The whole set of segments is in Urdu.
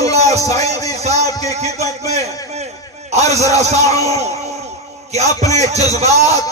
اللہ سعیدی صاحب کی خدمت میں عرض رسا ہوں کہ اپنے جذبات،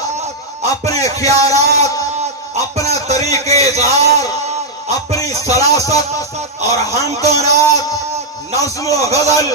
اپنے خیالات، اپنا طریقے اظہار، اپنی سلاست اور حمد و نعت، نظم و غزل،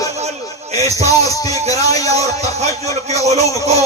احساس کی گہرائی اور تخیل کے علوم کو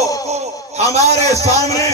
ہمارے سامنے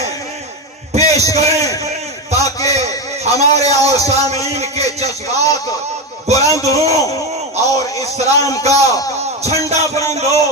پیش کریں تاکہ ہمارے اور سامعین کے جذبات بلند ہوں اور اسلام کا جھنڈا بلند ہو۔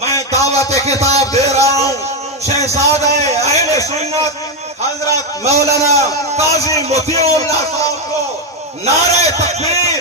میں دعوت خطاب دے رہا ہوں شہزادہ اہل سنت حضرت مولانا قاضی مطیع اللہ صاحب کو۔ نعرہ تکبیر،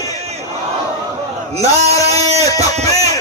نعرہ تکبیر!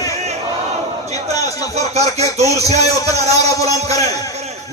جتنا سفر کر کے دور سے آئے اتنا نعرہ بلند کریں۔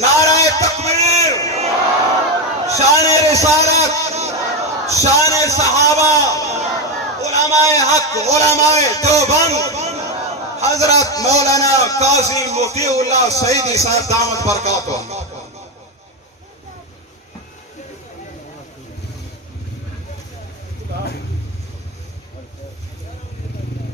نعرہ تکبیر! شان رسالت، شان صحابہ، علماء حق، علماء دیوبند، حضرت مولانا قاضی مطیع اللہ سعیدی صاحب دامت برکاتہ۔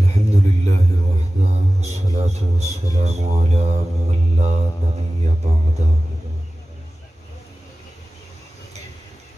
الحمد لله وحده والصلاة والسلام على من لا نبي بعده.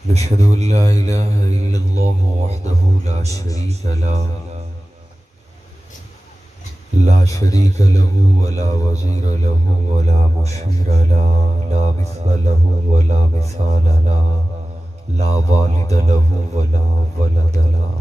نشهد أن لا إله إلا الله وحده لا شريك له، لا شريك له ولا وزير له ولا مشير له، لا مثل له ولا مثال له، لا والد له ولا ولد له،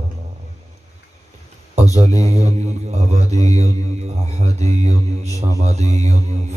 أزلي أبدي أحدي صمدي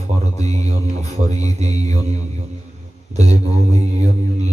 فردي فريدي ديمومي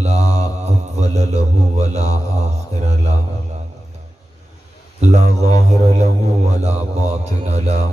لا أول له ولا آخر له، لا ظاهر له ولا باطن له.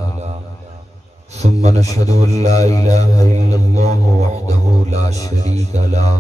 ثم نشهد أن لا إله إلا الله وحده لا شريك له،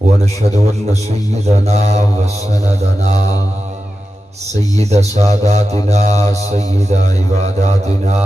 ونشهد أن سيدنا وسندنا سيد ساداتنا سيد عباداتنا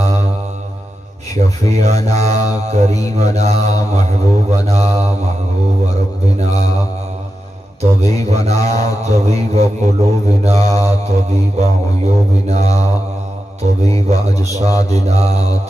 شفيعنا كريمنا محبوبنا محبوب ربنا طبيبنا طبيب قلوبنا طبيب عيوبنا طبيب أجسادنا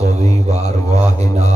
طبيب أرواحنا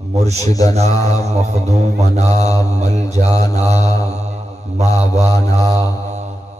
مرشدنا مخدومنا ملجانا ماوانا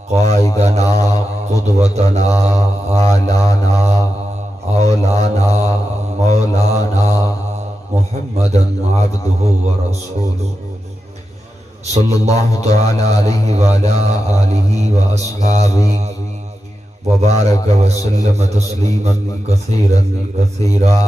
قائدنا قدوتنا آلانا اولانا مولانا محمدا عبده ورسوله صلى الله تعالى عليه وعلى آله وأصحابه وبارك وسلم تسليما كثيرا كثيرا.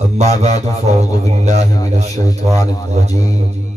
أما بعد فأعوذ بالله من الشيطان الرجيم.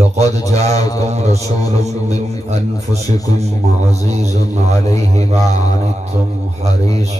لقد جاءكم رسول من أنفسكم عزيز عليه ما عنتم حريص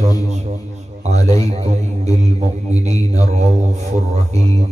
عليكم بالمؤمنين رؤوف رحيم.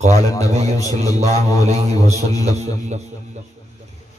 قال النبي صلى الله عليه وسلم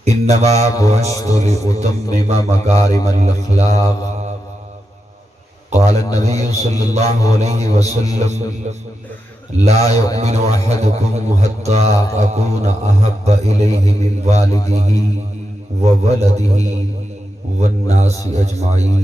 إنما بعثت لأتمم مكارم الأخلاق. قال النبي صلى الله عليه وسلم لا يؤمن أحدكم حتى أكون أحب إليه من والده وولده والناس أجمعين.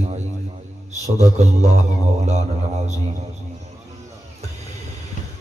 صدق الله مولانا العظيم.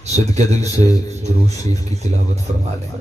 صدق دل سے درود شریف کی تلاوت فرما لیں.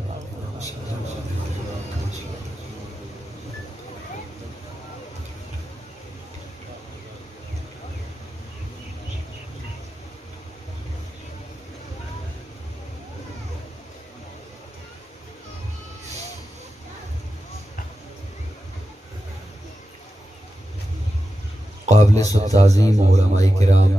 قابل تعظیم علماء کرام،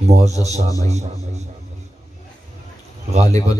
معزز سامعین، غالباً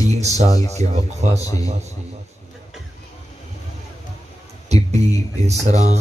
3 سال کے وقفہ سے طبی اسراں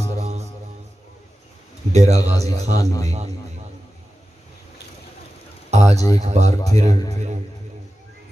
ڈیرہ غازی خان میں آج ایک بار پھر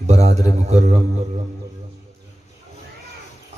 برادر مکرم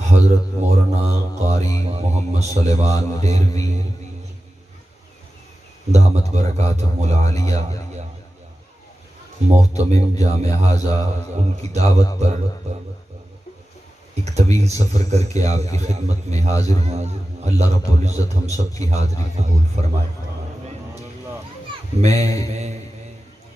حضرت مولانا قاری محمد سلیمان ڈیروی دامت برکاتہم العالیہ محتمم جامع حاضہ ان کی دعوت پر ایک طویل سفر کر کے آپ کی خدمت میں حاضر ہوں. اللہ رب العزت ہم سب کی حاضری قبول فرمائے. میں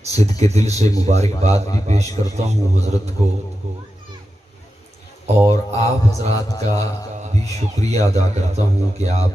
صدق دل سے مبارکباد بھی پیش کرتا ہوں حضرت کو، اور آپ حضرات کا بھی شکریہ ادا کرتا ہوں کہ آپ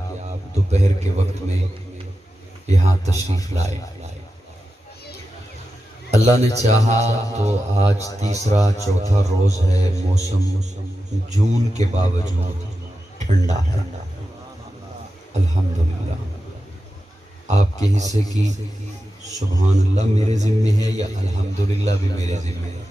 دوپہر کے وقت میں یہاں تشریف لائے. اللہ نے چاہا تو آج تیسرا چوتھا روز ہے. موسم جون کے باوجود ٹھنڈا ہے الحمدللہ. آپ کے حصے کی سبحان اللہ میرے ذمہ ہے یا الحمدللہ بھی میرے ذمہ ہے؟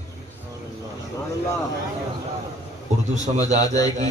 اردو سمجھ آ جائے گی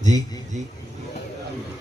جی؟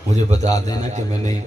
مجھے بتا دینا کہ میں نے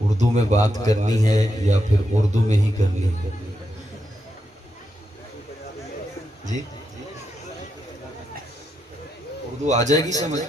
اردو میں بات کرنی ہے یا پھر اردو میں ہی کرنی ہے جی؟ اردو آ جائے گی سمجھ؟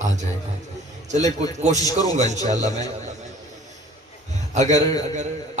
آ جائے گا. چلے کوشش کروں گا انشاءاللہ. میں اگر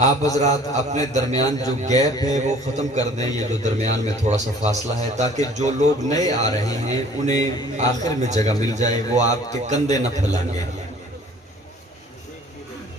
آپ حضرات اپنے درمیان جو گیپ ہے وہ ختم کر دیں، یہ جو درمیان میں تھوڑا سا فاصلہ ہے، تاکہ جو لوگ نئے آ رہے ہیں انہیں آخر میں جگہ مل جائے، وہ آپ کے کندھے نہ پھیلائیں گے.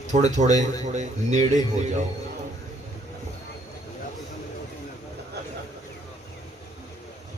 تھوڑے تھوڑے نیڑے ہو جاؤ.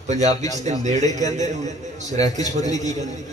پنجابی چ نیڑے کہندے نے، سرائکی چ پتہ نہیں کی کہندے،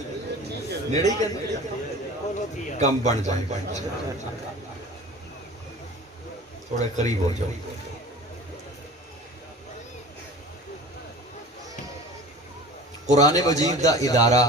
نیڑے ہی کہندے، کم بن جائے. تھوڑے قریب ہو جاؤ. قرآن مجید دا ادارہ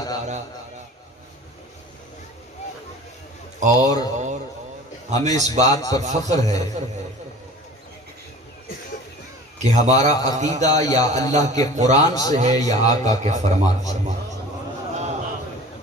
اور ہمیں اس بات پر فخر ہے کہ ہمارا عقیدہ یا اللہ کے قرآن سے ہے یا آقا کے فرمان سے.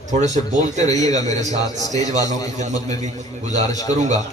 تھوڑے سے بولتے رہیے گا میرے ساتھ. سٹیج والوں کی خدمت میں بھی گزارش کروں گا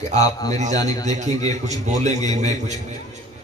کہ آپ میری جانب دیکھیں گے، کچھ بولیں گے. میں کچھ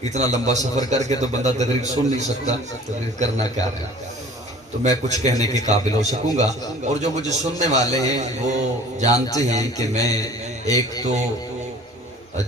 اتنا لمبا سفر کر کے تو بندہ تقریر سن نہیں سکتا، تقریر کرنا کیا ہے، تو میں کچھ کہنے کے قابل ہو سکوں گا. اور جو مجھے سننے والے ہیں وہ جانتے ہیں کہ میں ایک تو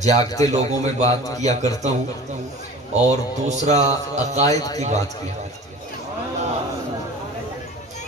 جاگتے لوگوں میں بات کیا کرتا ہوں اور دوسرا عقائد کی بات کیا کرتا ہوں،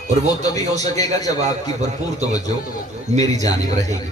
اور وہ تبھی ہو سکے گا جب آپ کی بھرپور توجہ میری جانب رہے گی.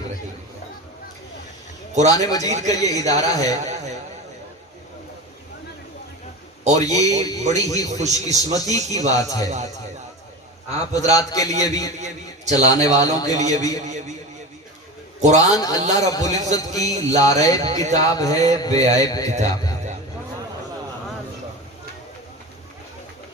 قرآن مجید کا یہ ادارہ ہے اور یہ بڑی ہی خوش قسمتی کی بات ہے آپ حضرات کے لیے بھی، چلانے والوں کے لیے بھی. قرآن اللہ رب العزت کی لاریب کتاب ہے، بے عیب کتاب ہے.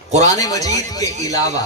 قرآن مجید کے علاوہ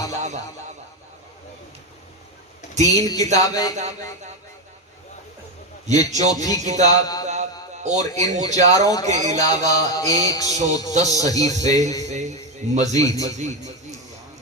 3 کتابیں، یہ چوتھی کتاب، اور ان 4 کے علاوہ 110 صحیفے مزید،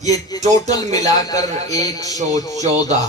یہ ٹوٹل ملا کر 114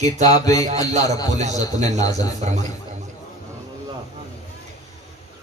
کتابیں اللہ رب العزت نے نازل فرمائی.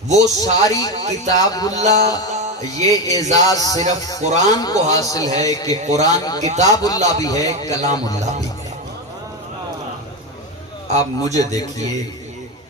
وہ ساری کتاب اللہ، یہ اعزاز صرف قرآن کو حاصل ہے کہ قرآن کتاب اللہ بھی ہے، کلام اللہ بھی ہے. آپ مجھے دیکھیے،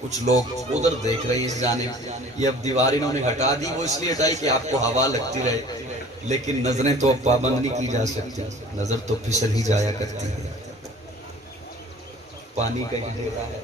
کچھ لوگ ادھر دیکھ رہے ہیں اس جانب، یہ اب دیوار انہوں نے ہٹا دی، وہ اس لیے ہٹائی کہ آپ کو ہوا لگتی رہے، لیکن نظریں تو اب پابند نہیں کی جا سکتی، نظر تو پھسل ہی جایا کرتی ہے. پانی کا ہی ڈیرا ہے،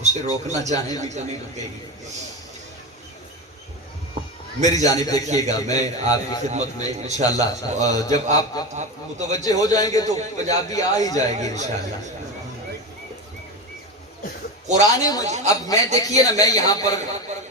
اسے روکنا چاہیں بھی تو نہیں رکے گی. میری جانب دیکھیے گا، میں آپ کی خدمت میں انشاءاللہ جب آپ متوجہ ہو جائیں گے تو پنجابی آ ہی جائے گی انشاءاللہ. قرآن مجید، اب میں دیکھیے نا، میں یہاں پر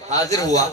حاضر ہوا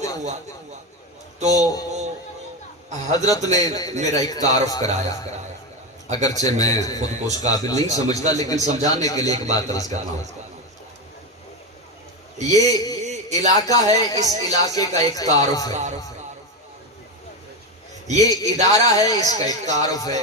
تو حضرت نے میرا ایک تعارف کرایا، اگرچہ میں خود کو اس قابل نہیں سمجھتا، لیکن سمجھانے کے لیے ایک بات عرض کرنا ہوں. یہ علاقہ ہے، اس علاقے کا ایک تعارف ہے، یہ ادارہ ہے، اس کا ایک تعارف ہے،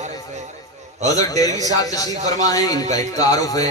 حضرت ڈیروی صاحب تشریف فرما ہیں، ان کا ایک تعارف ہے،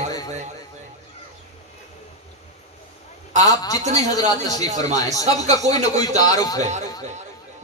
آپ جتنے حضرات تشریف فرمائیں سب کا کوئی نہ کوئی تعارف ہے،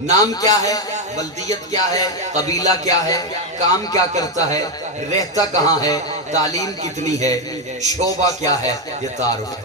نام کیا ہے، بلدیت کیا ہے، قبیلہ کیا ہے، کام کیا کرتا ہے، رہتا کہاں ہے، تعلیم کتنی ہے، شعبہ کیا ہے، یہ تعارف ہے۔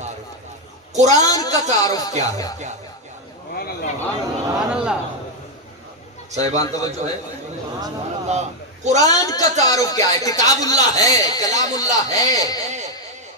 قرآن کا تعارف کیا ہے؟ صاحبان توجہ ہے، قرآن کا تعارف کیا ہے؟ کتاب اللہ ہے، کلام اللہ ہے،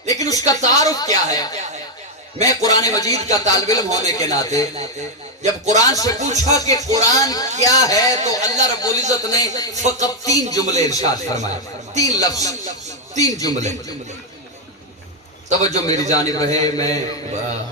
لیکن اس کا تعارف کیا ہے؟ میں قرآن مجید کا طالب علم ہونے کے ناطے جب قرآن سے پوچھا کہ قرآن کیا ہے تو اللہ رب العزت نے فقط 3 جملے ارشاد فرمائے، 3 لفظ، 3 جملے۔ توجہ میری جانب رہے، میں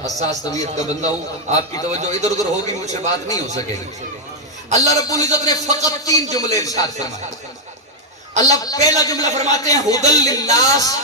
حساس طبیعت کا بندہ ہوں، آپ کی توجہ ادھر ادھر ہوگی مجھ سے بات نہیں ہو سکے گی۔ اللہ رب العزت نے فقط 3 جملے ارشاد فرمائے۔ اللہ پہلا جملہ فرماتے ہیں ہدی للناس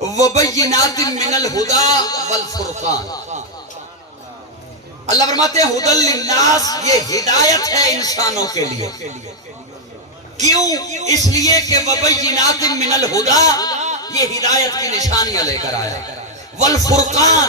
وبینات من الہدی والفرقان۔ اللہ فرماتے ہیں ہدی للناس، یہ ہدایت ہے انسانوں کے لیے۔ کیوں؟ اس لیے کہ وبینات من الہدی، یہ ہدایت کی نشانیاں لے کر آیا۔ والفرقان،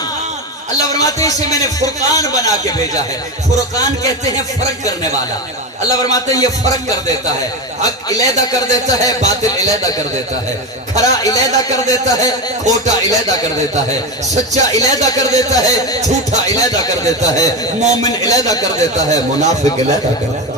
اللہ فرماتے ہیں اسے میں نے فرقان بنا کے بھیجا ہے۔ فرقان کہتے ہیں فرق کرنے والا۔ اللہ فرماتے ہیں یہ فرق کر دیتا ہے، حق علیحدہ کر دیتا ہے، باطل علیحدہ کر دیتا ہے، کھرا علیحدہ کر دیتا ہے، کھوٹا علیحدہ کر دیتا ہے، سچا علیحدہ کر دیتا ہے، جھوٹا علیحدہ کر دیتا ہے، مومن علیحدہ کر دیتا ہے، منافق علیحدہ کر دیتا ہے۔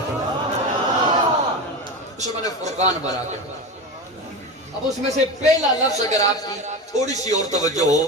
اسے میں نے فرقان بنا کے بھیجا۔ اب اس میں سے پہلا لفظ اگر آپ کی تھوڑی سی اور توجہ ہو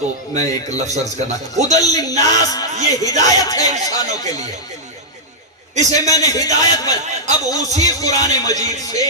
تو میں ایک لفظ عرض کرنا، ہدی للناس، یہ ہدایت ہے انسانوں کے لیے، اسے میں نے ہدایت پر۔ اب اسی قرآن مجید سے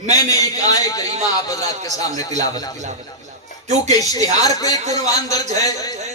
میں نے ایک آیت کریمہ آپ حضرات کے سامنے تلاوت کی، کیونکہ اشتہار پہ قرآن درج ہے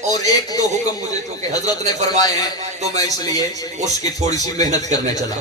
اور 1-2 حکم مجھے چونکہ حضرت نے فرمائے ہیں تو میں اس لیے اس کی تھوڑی سی محنت کرنے چلا۔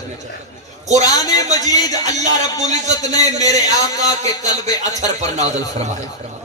قرآن مجید اللہ رب العزت نے میرے آقا کے قلب اطہر پر نازل فرمایا،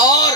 اور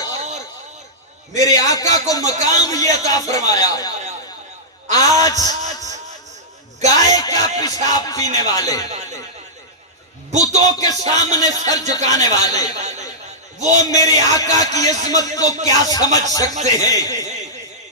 میرے آقا کو مقام یہ عطا فرمایا، آج گائے کا پیشاب پینے والے، بتوں کے سامنے سر جھکانے والے، وہ میرے آقا کی عظمت کو کیا سمجھ سکتے ہیں،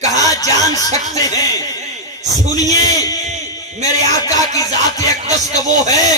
کہاں جان سکتے ہیں؟ سنیے، میرے آقا کی ذات اقدس تو وہ ہے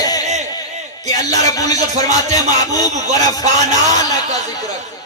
کہ اللہ رب العزت فرماتے ہیں محبوب ورفعنا لک ذکرک۔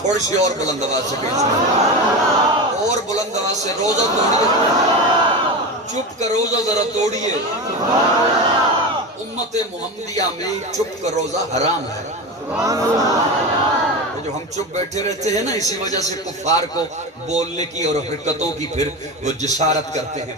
تھوڑی سی اور بلند آواز سے کہیے، اور بلند آواز سے، روزہ توڑیے، چپ کر روزہ ذرا توڑیے۔ امت محمدیہ میں چپ کر روزہ حرام ہے۔ جو ہم چپ بیٹھے رہتے ہیں نا، اسی وجہ سے کفار کو بولنے کی اور حرکتوں کی پھر وہ جسارت کرتے ہیں۔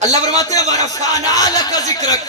اللہ فرماتے ہیں وَرَفَعْنَا لَكَ ذِكْرَكَ،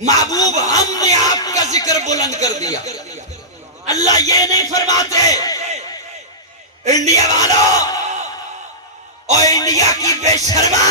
محبوب ہم نے آپ کا ذکر بلند کر دیا۔ اللہ یہ نہیں فرماتے انڈیا والوں اور انڈیا کی بے شرما،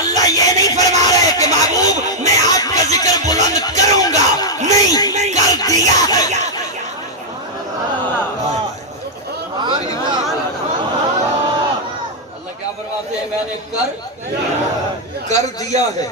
اللہ یہ نہیں فرما رہے کہ محبوب میں آپ کا ذکر بلند کروں گا، نہیں، کر دیا ہے۔ اللہ کیا فرماتے ہیں؟ میں نے کر دیا ہے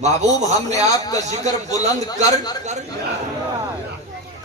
محبوب، ہم نے آپ کا ذکر بلند کر،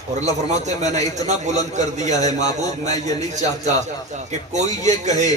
اور اللہ فرماتے ہیں میں نے اتنا بلند کر دیا ہے محبوب، میں یہ نہیں چاہتا کہ کوئی یہ کہے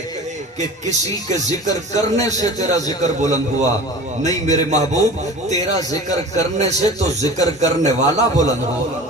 کہ کسی کے ذکر کرنے سے تیرا ذکر بلند ہوا، نہیں میرے محبوب، تیرا ذکر کرنے سے تو ذکر کرنے والا بلند ہوا۔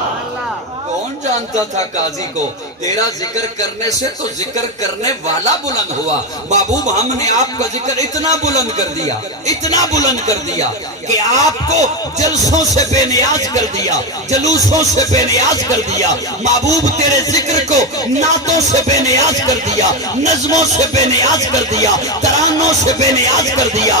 کون جانتا تھا قاضی کو؟ تیرا ذکر کرنے سے تو ذکر کرنے والا بلند ہوا۔ محبوب ہم نے آپ کا ذکر اتنا بلند کر دیا، اتنا بلند کر دیا کہ آپ کو جلسوں سے بے نیاز کر دیا، جلوسوں سے بے نیاز کر دیا۔ محبوب تیرے ذکر کو نعتوں سے بے نیاز کر دیا، نظموں سے بے نیاز کر دیا، ترانوں سے بے نیاز کر دیا۔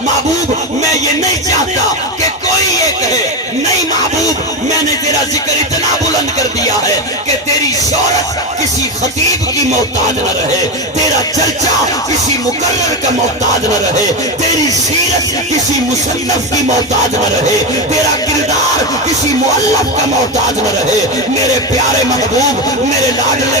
محبوب میں یہ نہیں چاہتا کہ کوئی کوئی یہ کہے نہیں محبوب میں نے تیرا ذکر اتنا بلند کر دیا ہے کہ تیری شہرت کسی خطیب کی محتاج نہ رہے، تیرا چرچا کسی مقرر کا محتاج نہ رہے، تیری سیرت کسی مصنف کی محتاج نہ رہے، تیرا کردار کسی مؤلف کا محتاج نہ رہے۔ میرے پیارے محبوب، میرے لاڈلے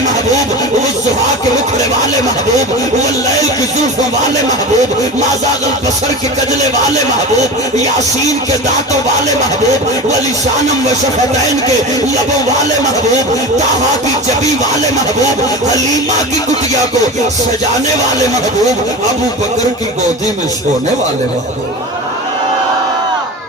محبوب، وہ ضحیٰ کے مکھڑے والے محبوب، وہ لیل کی زلفوں والے محبوب، ما زاغ البصر کے کجلے والے محبوب، یاسین کے دانتوں والے محبوب، ولسانم و شفتین کے لبوں والے محبوب، طٰہٰ کی جبی والے محبوب، حلیمہ کی کٹیا کو سجانے والے محبوب، ابو بکر کی گودی میں سونے والے محبوب،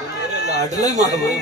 میرے لاڈلے محبوب،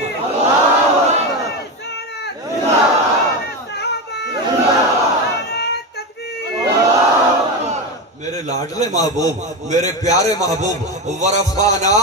میرے لاڈلے محبوب، میرے پیارے محبوب، ورفعنا۔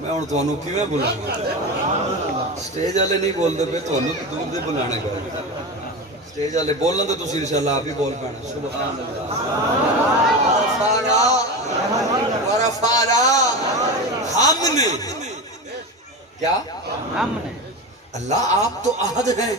میں ہوں تھانوں کیویں بلاواں؟ سٹیج والے نہیں بولتے پے، تھانوں دور دے بلانے گئے، سٹیج والے بولن تو تسی انشاءاللہ آپ ہی بول پینا۔ سبحان اللہ، ورفعنا ورفعنا، ہم نے کیا؟ ہم نے، اللہ آپ تو احد ہیں،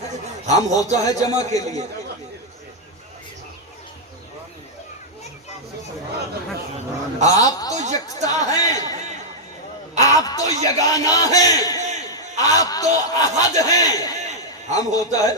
ہم ہوتا ہے جمع کے لیے، آپ تو یکتا ہیں، آپ تو یگانہ ہیں، آپ تو احد ہیں، ہم ہوتا ہے۔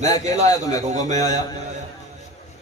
میں اکیلا آیا تو میں کہوں گا میں آیا،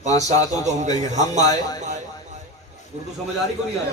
5-7 ہوں تو ہم کہیں گے ہم آئے۔ اردو سمجھ آ رہی کو نہیں آ رہی؟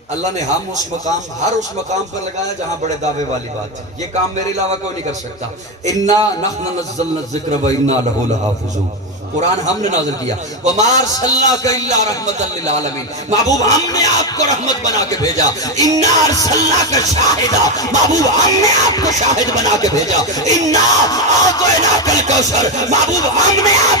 اللہ نے ہم اس مقام، ہر اس مقام پر لگایا جہاں بڑے دعوے والی بات ہے۔ یہ کام میرے علاوہ کوئی نہیں کر سکتا۔ اِنَّا نَحْنُ نَزَّلْنَا الذِّكْرَ وَإِنَّا لَهُ لَحَافِظُونَ، قرآن ہم نے نازل کیا۔ وَمَا أَرْسَلْنَاكَ إِلَّا رَحْمَةً لِّلْعَالَمِينَ، محبوب ہم نے آپ کو رحمت بنا کے بھیجا۔ اِنَّا أَرْسَلْنَاكَ شَاهِدًا، محبوب ہم نے آپ کو شاہد بنا کے بھیجا۔ اِنَّا أَعْطَيْنَاكَ الْكَوْثَرَ، محبوب ہم نے آپ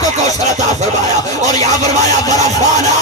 کو کوثر عطا فرمایا، اور یہاں فرمایا وَرَفَعْنَا،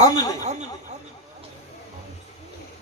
ہم نے۔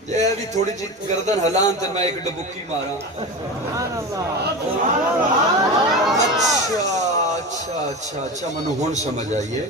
یہ ابھی تھوڑی جی گردن ہلان تو میں ایک ڈبکی مارا۔ اچھا اچھا اچھا اچھا، منو ہون سمجھ آئیے،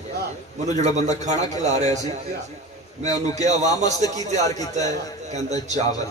منو جڑا بندہ کھانا کھلا رہا سی، میں انہوں کیا عوام واسطے کی تیار کیتا ہے؟ کہندہ ہے چاول۔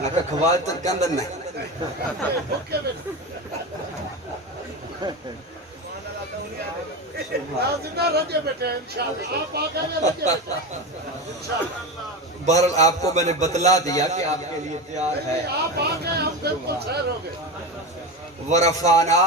میں کہا کھوا تو کہندہ نہیں۔ بہرحال آپ کو میں نے بتلا دیا کہ آپ کے لیے تیار ہے۔ ورفعنا،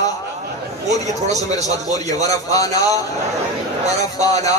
بولیے تھوڑا سا میرے ساتھ بولیے، ورفعنا ورفعنا۔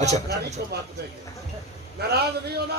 اچھا ناراض نہیں ہونا،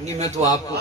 نہیں میں تو آپ کو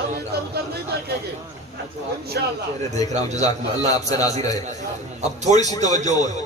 دیکھ رہا ہوں، جزاکم اللہ، آپ سے راضی رہے۔ اب تھوڑی سی توجہ ہو،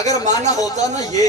اگر مانا ہوتا نا یہ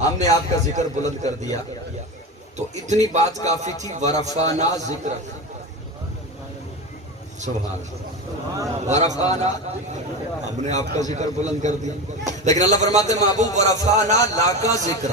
ہم نے آپ کا ذکر بلند کر دیا تو اتنی بات کافی تھی، ورفعنا ذکر، سبحان اللہ، ورفعنا، ہم نے آپ کا ذکر بلند کر دیا۔ لیکن اللہ فرماتے ہیں محبوب ورفعنا لاکا ذکر،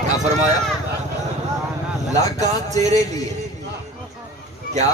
کیا فرمایا؟ لاکا تیرے لیے، کیا؟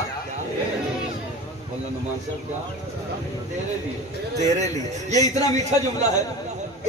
مولانا نعمان صاحب کیا؟ تیرے لیے، تیرے لیے۔ یہ اتنا میٹھا جملہ ہے،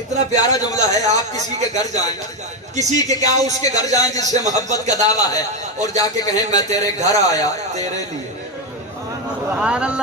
اتنا پیارا جملہ ہے۔ آپ کسی کے گھر جائیں، کسی کے کیا اس کے گھر جائیں جس سے محبت کا دعویٰ ہے، اور جا کے کہیں میں تیرے گھر آیا تیرے لیے،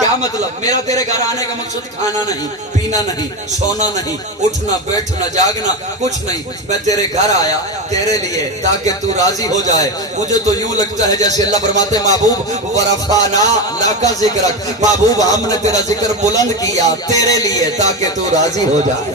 کیا مطلب؟ میرا تیرے گھر آنے کا مقصد کھانا نہیں، پینا نہیں، سونا نہیں، اٹھنا بیٹھنا جاگنا کچھ نہیں، میں تیرے گھر آیا تیرے لیے تاکہ تو راضی ہو جائے۔ مجھے تو یوں لگتا ہے جیسے اللہ فرماتے ہیں محبوب ورفعنا لاکا ذکرک، محبوب ہم نے تیرا ذکر بلند کیا تیرے لیے تاکہ تو راضی ہو جائے۔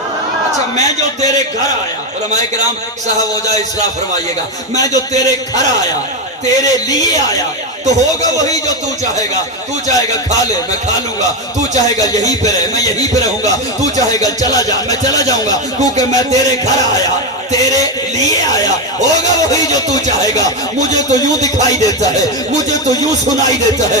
اچھا میں جو تیرے گھر آیا، علماء کرام صاحب ہو جائے اصلاح فرمائیے گا، میں جو تیرے گھر آیا تیرے لیے آیا تو ہوگا وہی جو تو چاہے گا۔ تو چاہے گا کھا لے میں کھا لوں گا، تو چاہے گا یہیں پہ رہے میں یہیں پہ رہوں گا، تو چاہے گا چلا جا میں چلا جاؤں گا، کیونکہ میں تیرے گھر آیا تیرے لیے آیا، ہوگا وہی جو تو چاہے گا۔ مجھے تو یوں دکھائی دیتا ہے، مجھے تو یوں سنائی دیتا ہے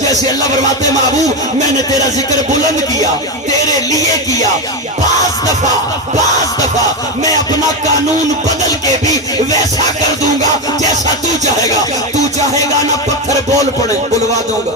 جیسے اللہ فرماتے ہیں محبوب میں نے تیرا ذکر بلند کیا تیرے لیے کیا، بعض دفعہ میں اپنا قانون بدل کے بھی ویسا کر دوں گا جیسا تو چاہے گا۔ تو چاہے گا نا پتھر بول پڑے بلوا دوں گا،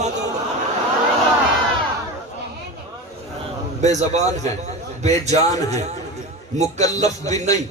بے زبان ہیں، بے جان ہیں، مکلف بھی نہیں،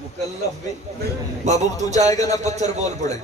مکلف بھی۔ محبوب تو چاہے گا نا پتھر بول پڑے،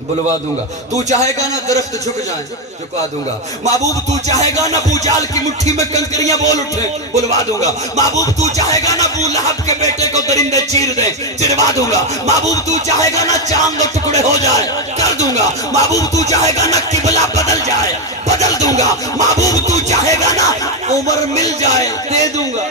بلوا دوں گا۔ تو چاہے گا نا درخت جھک جائیں، جھکا دوں گا۔ محبوب تو چاہے گا نا ابو جال کی مٹھی میں کنکریاں بول اٹھیں، بلوا دوں گا۔ محبوب تو چاہے گا نا ابو لہب کے بیٹے کو درندے چیر دیں، چروا دوں گا۔ محبوب تو چاہے گا نا چاند دو ٹکڑے ہو جائے، کر دوں گا۔ محبوب تو چاہے گا نا قبلہ بدل جائے، بدل دوں گا۔ محبوب تو چاہے گا نا عمر مل جائے، دے دوں گا۔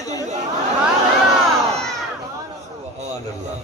سبحان اللہ۔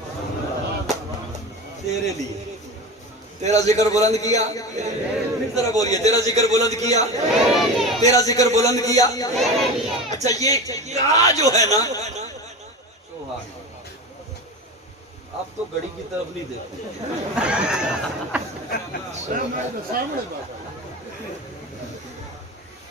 تیرے لیے تیرا ذکر بلند کیا، ذرا بولیے، تیرا ذکر بلند کیا، تیرا ذکر بلند کیا۔ اچھا یہ کا جو ہے نا، آپ تو گھڑی کی طرف نہیں دیکھتے۔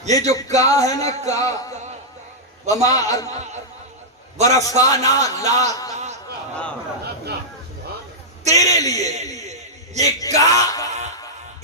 یہ جو کا ہے نا، کا وما ورفعنا لا، تیرے لیے یہ کا،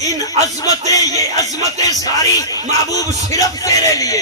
ان عظمتیں، یہ عظمتیں ساری محبوب صرف تیرے لیے۔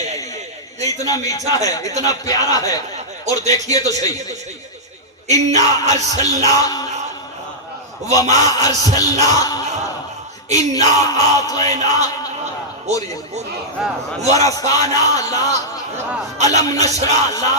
یہ اتنا میٹھا ہے، اتنا پیارا ہے۔ اور دیکھیے تو صحیح، انا ارسلنا وما ارسلنا انا اعطینا، بولیے ورفعنا لا، الم نشرح لا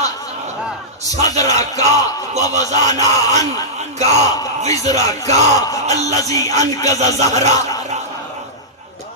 صدرا کا ووضعنا عنکا وزرا کا الذی انقض ظہرا۔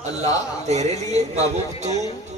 اللہ تیرے لیے، محبوب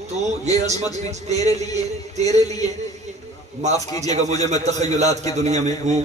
تو یہ عظمت بھی تیرے لیے، تیرے لیے۔ معاف کیجئے گا مجھے، میں تخیلات کی دنیا میں ہوں۔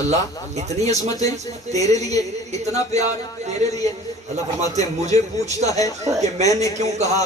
اللہ اتنی عظمتیں تیرے لیے، اتنا پیار تیرے لیے۔ اللہ فرماتے ہیں مجھے پوچھتا ہے کہ میں نے کیوں کہا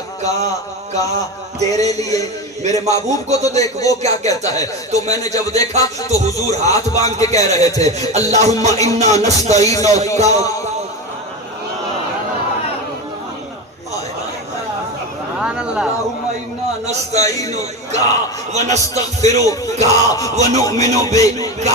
کا تیرے لیے۔ میرے محبوب کو تو دیکھ وہ کیا کہتا ہے۔ تو میں نے جب دیکھا تو حضور ہاتھ باندھ کے کہہ رہے تھے اللہم انا نستعینک، اللہم انا نستعینک ونستغفرک ونؤمن بک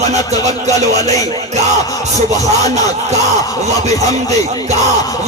ونتوکل علیک سبحانک وبحمدک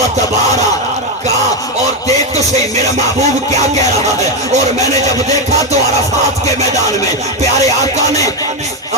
وتبارک۔ اور دیکھ تو صحیح میرا محبوب کیا کہہ رہا ہے۔ اور میں نے جب دیکھا تو عرفات کے میدان میں پیارے آقا نے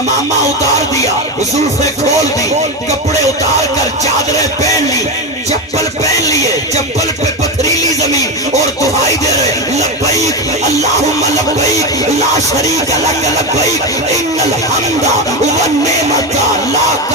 امامہ اتار دیا، زلفیں کھول دی، کپڑے اتار کر چادریں پہن لی، چپل پہن لیے، چپل پہ پتھریلی زمین، اور دعائی دے رہے لبیک اللہم لبیک لا شریک لک لبیک ان الحمد والنعمت لک۔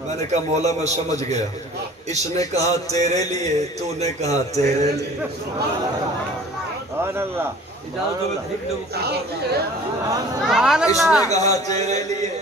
میں نے کہا مولا میں سمجھ گیا، اس نے کہا تیرے لیے، تو نے کہا تیرے لیے۔ اس نے کہا تیرے لیے،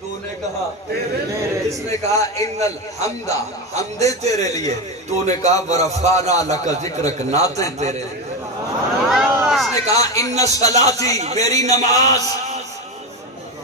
تو نے کہا تیرے لیے۔ اس نے کہا ان الحمد، حمدے تیرے لیے، تو نے کہا ورفعنا لک ذکرک، نعتیں تیرے لیے۔ اس نے کہا ان صلاتی، میری نماز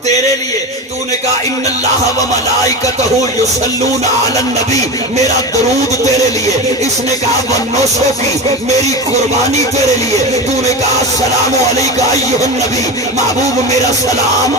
تیرے لیے، تو نے کہا ان اللہ و ملائکتہ یصلون علی النبی، میرا درود تیرے لیے۔ اس نے کہا والنسک، میری قربانی تیرے لیے، تو نے کہا السلام علیکہ ایھا النبی، محبوب میرا سلام۔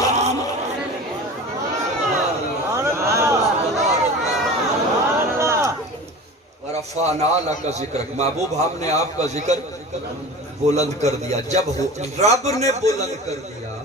ورفعنا لک ذکرک، محبوب ہم نے آپ کا ذکر بلند کر دیا۔ جب رب نے بلند کر دیا،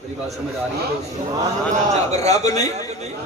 میری بات سمجھ آ رہی ہے؟ جب رب نے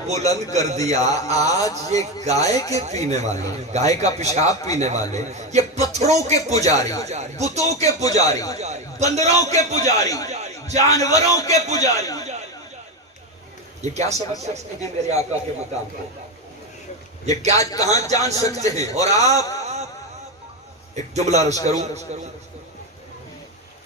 بلند کر دیا، آج یہ گائے کے پینے والے، گائے کا پیشاب پینے والے، یہ پتھروں کے پجاری، بتوں کے پجاری، بندروں کے پجاری، جانوروں کے پجاری، یہ کیا سمجھ سکتے ہیں میرے آقا کے مقام کو؟ یہ کیا کہاں جان سکتے ہیں؟ اور آپ ایک جملہ عرض کروں،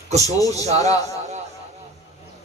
قصور سارا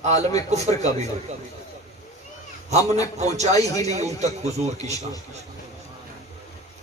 عالم کفر کا بھی نہیں، ہم نے پہنچائی ہی نہیں ان تک حضور کی شان۔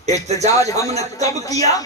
احتجاج ہم نے تب کیا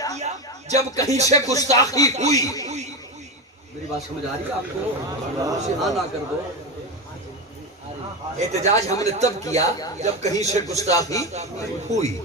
جب کہیں سے گستاخی ہوئی، میری بات سمجھ آ رہی ہے آپ کو؟ ہاں نہ کر دو. احتجاج ہم نے تب کیا جب کہیں سے گستاخی ہوئی.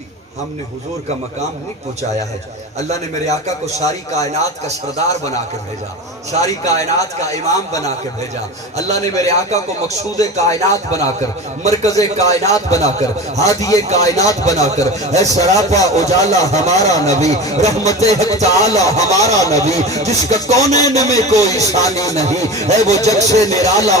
ہم نے حضور کا مقام نہیں پہنچایا ہے. اللہ نے میرے آقا کو ساری کائنات کا سردار بنا کے بھیجا, ساری کائنات کا امام بنا کے بھیجا. اللہ نے میرے آقا کو مقصود کائنات بنا کر, مرکز کائنات بنا کر, ہادی کائنات بنا کر, ہے سراپا اجالا ہمارا نبی, رحمت حق تعالی ہمارا نبی, جس کا کونین میں کوئی ثانی نہیں, ہے وہ جگ سے نرالا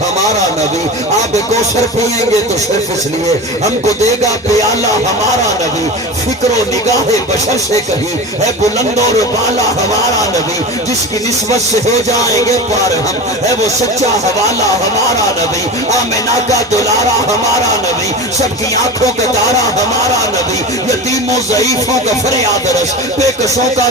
ہمارا نبی. آپ کوثر پیئیں گے تو صرف اس لیے ہم کو دے گا پیالہ ہمارا نبی. فکر و نگاہ بشر سے کہیں ہے بلند و بالا ہمارا نبی, جس کی نسبت سے ہو جائیں گے پار ہم, ہے وہ سچا حوالہ ہمارا نبی. آمنہ کا دلارا ہمارا نبی, سب کی آنکھوں کا تارا ہمارا نبی, یتیموں ضعیفوں کا فریاد رس, بے کسوں کا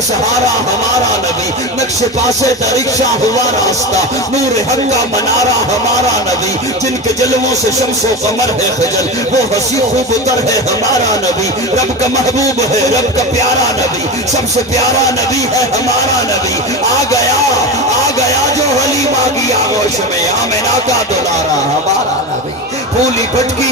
سہارا ہمارا نبی. نقش پاسے درکشا ہوا راستہ, نور حق کا منارہ ہمارا نبی. جن کے جلووں سے شمس و قمر ہے خجل, وہ حسی خوب تر ہے ہمارا نبی. رب کا محبوب ہے, رب کا پیارا نبی, سب سے پیارا نبی ہے ہمارا نبی. آ گیا جو حلیمہ کی آغوش میں, آمنہ کا دلارا ہمارا نبی. پھولی پھٹکی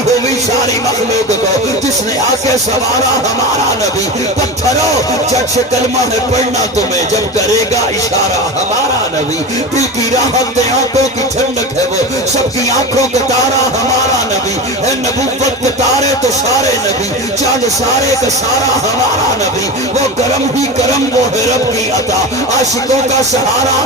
ہوئی ساری مخلوق کو, جس نے آ کے سوارا ہمارا نبی. پتھروں جگ سے کلمہ ہے پڑھنا تمہیں, جب کرے گا اشارہ ہمارا نبی. دل کی راحت آنکھوں کی ٹھنڈک ہے وہ, سب کی آنکھوں کا تارا ہمارا نبی. ہے نبوت کے تارے تو سارے نبی, چاند سارے کا سارا ہمارا نبی. وہ کرم ہی کرم, وہ ہے رب کی عطا, عاشقوں کا سہارا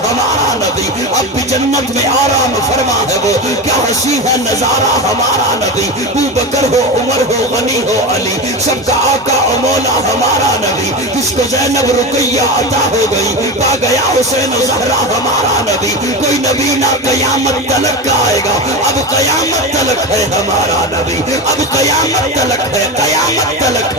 ہمارا نبی. اب بھی جنت میں آرام فرما ہے وہ, کیا حسین ہے نظارہ ہمارا نبی. ابو بکر ہو, عمر ہو, غنی ہو, علی, سب کا آقا و مولا ہمارا نبی. جس کو زینب رقیہ عطا ہو گئی, پا گیا حسین و زہرا ہمارا نبی. کوئی نبی نہ قیامت تلک کا آئے گا, اب قیامت تلک ہے ہمارا نبی. اب قیامت تلک ہے, قیامت تلک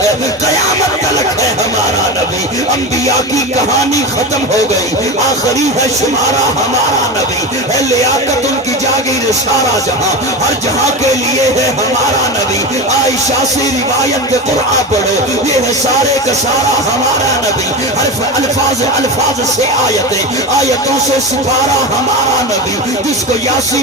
ہے, قیامت تلک ہے ہمارا نبی. انبیاء کی کہانی ختم ہو گئی, آخری ہے شمارہ ہمارا نبی. ہے لیاقت ان کی جاگیر سارا جہاں, ہر جہاں کے لیے ہے ہمارا نبی. عائشہ سے روایت کے قرآن پڑھو, یہ ہے سارے کا سارا ہمارا نبی. حرف الفاظ سے آیتیں, آیتوں سے سپارہ ہمارا نبی. جس کو یاسی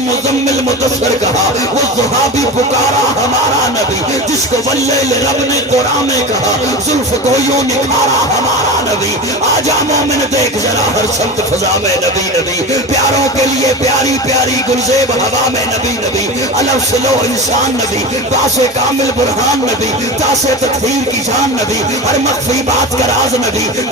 مزمل مدثر کہا, وہ ضحیٰ بھی پکارا ہمارا نبی. جس کو واللیل رب نے قرآن میں کہا, زلف کو یوں نکھارا ہمارا نبی. آجا مومن دیکھ ذرا ہر سمت فضا میں نبی نبی, پیاروں کے لیے پیاری پیاری گلزیب ہوا میں نبی نبی. الف سے لو انسان نبی, باس کامل برہان نبی, تاس تکفیر کی جان نبی, ہر مخفی بات کا راز نبی.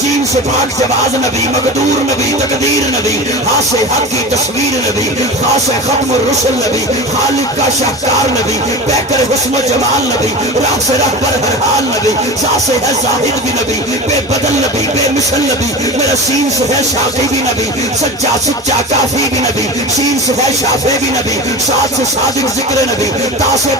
جین سے پاک جواز نبی, مقدور نبی, تقدیر نبی, ہاتھ سے حق کی تصویر نبی, خاص ختم الرسل نبی, خالق کا شاہکار نبی, پیکر حسن و جمال نبی, راہ سے راہ پر ہر حال نبی. سے ہے زاہد بھی نبی, بے بدل نبی, بے مثل نبی. میرا سین سے ہے شافی بھی نبی, سچا سچا کافی بھی نبی. سین سے ہے شافی بھی نبی, ساتھ سے صادق ذکر نبی, تا سے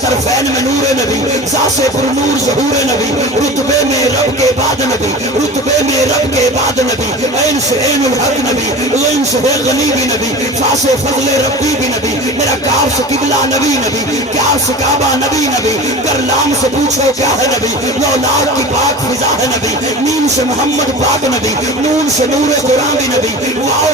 طرفین میں نور نبی, زا سے پر نور ظہور نبی. رتبے میں رب کے بعد نبی, رتبے میں رب کے بعد نبی. عین سے عین الحق نبی, غین سے ہے غنی بھی نبی, فا سے فضل ربی بھی نبی. میرا کاف سے قبلہ نبی نبی, کاف سے کعبہ نبی نبی. کر لام سے پوچھو کیا ہے نبی, لولاک کی پاک فضا ہے نبی. نیم سے محمد پاک نبی, نون سے نور قرآن بھی نبی, واؤ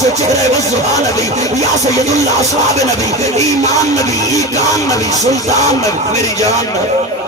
سے چہرے والضحیٰ نبی, یا سے ید اللہ اصحاب نبی. ایمان نبی, ایقان نبی, سلطان نبی, میری جان نبی.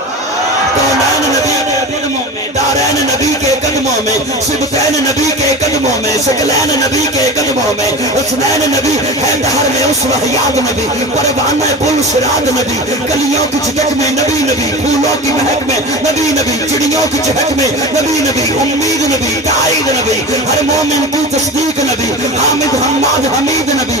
کونین نبی کے قدموں میں, دارین نبی کے قدموں میں, سبتین نبی کے قدموں میں, سکلین نبی کے قدموں میں, حسنین نبی ہے دہر میں اس وحیات نبی. پروانہ پل سراد نبی, کلیوں کی چٹک میں نبی نبی, پھولوں کی مہک میں نبی نبی, چڑیوں کی چہک میں نبی نبی. امید نبی, تائید نبی, ہر مومن کی تصدیق نبی. حامد حماد حمید نبی,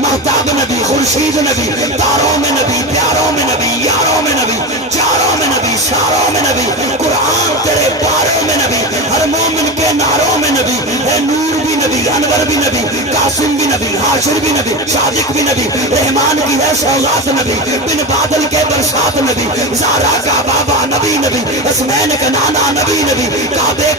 مہتاب نبی, خورشید نبی, تاروں میں نبی, پیاروں میں نبی, یاروں میں نبی, چاروں میں نبی, ساروں میں نبی. قرآن تیرے پاروں میں نبی, ہر مومن کے ناروں میں نبی. ہے نور بھی نبی, انور بھی نبی, قاسم بھی نبی, حاشر بھی نبی, صادق بھی نبی. رحمان کی ہے سوغات نبی, بن بادل کے برسات نبی. زارا کا بابا نبی نبی, حسنین کا نانا نبی نبی, کعبے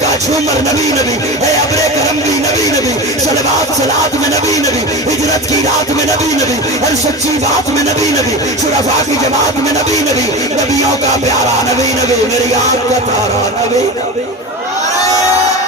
کا جھومر نبی نبی. ہے ابر کرم بھی نبی نبی, صلوات صلات میں نبی نبی, ہجرت کی رات میں نبی نبی, ہر سچی بات میں نبی نبی, شرفاء کی جماعت میں نبی نبی. نبیوں کا پیارا نبی نبی, میری آنکھ کا تارا نبی نبی.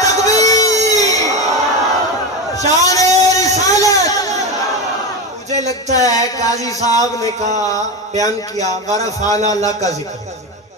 تکبیر, شان رسالت, مجھے لگتا ہے قاضی صاحب نے کہا، بیان کیا ورفعنا لک ذکر،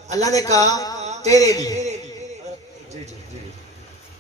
اللہ نے کہا تیرے لیے،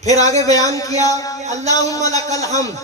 پھر آگے بیان کیا اللہم لک الحمد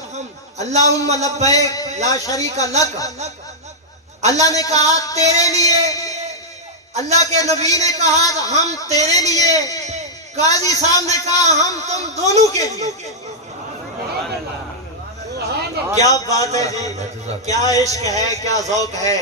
اللہم لبیک لا شریک لک، اللہ نے کہا تیرے لیے، اللہ کے نبی نے کہا ہم تیرے لیے، قاضی صاحب نے کہا ہم تم دونوں کے لیے۔ کیا بات ہے جی، کیا عشق ہے، کیا ذوق ہے،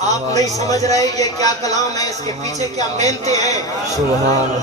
آپ نہیں سمجھ رہے یہ کیا کلام ہے، اس کے پیچھے کیا محنتیں ہیں۔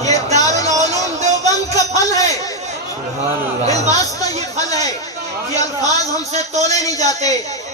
یہ دارالعلوم دیوبند کا پھل ہے، بالواسطہ یہ پھل ہے، یہ الفاظ ہم سے تولے نہیں جاتے۔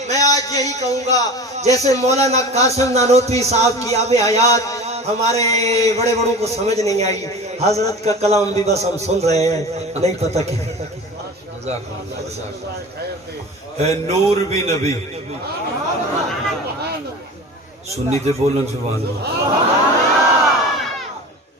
میں آج یہی کہوں گا، جیسے مولانا قاسم نانوتوی صاحب کی آب حیات ہمارے بڑے بڑوں کو سمجھ نہیں آئی، حضرت کا کلام بھی بس ہم سن رہے ہیں، نہیں پتہ کیا ہے نور بھی نبی، سنی تے بولن سبحان اللہ۔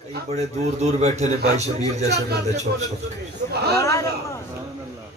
کئی بڑے دور دور بیٹھے نے بھائی شبیر جیسے بندے چھوٹ چھوٹ،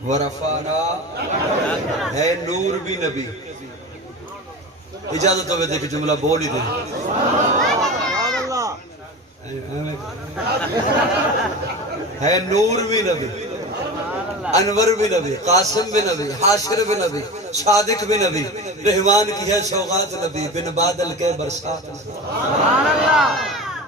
ورفعنا ہے نور بھی نبی۔ اجازت ہوئے دے کہ جملہ بول ہی دے، ہے نور بھی نبی، انور بھی نبی، قاسم بھی نبی، حاشر بھی نبی، صادق بھی نبی، رحمان کی ہے سوغات نبی، بن بادل کے برسات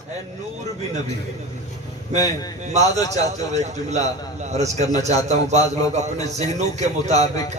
ہے نور بھی نبی۔ میں معذرت چاہتے ہوئے ایک جملہ عرض کرنا چاہتا ہوں، بعض لوگ اپنے ذہنوں کے مطابق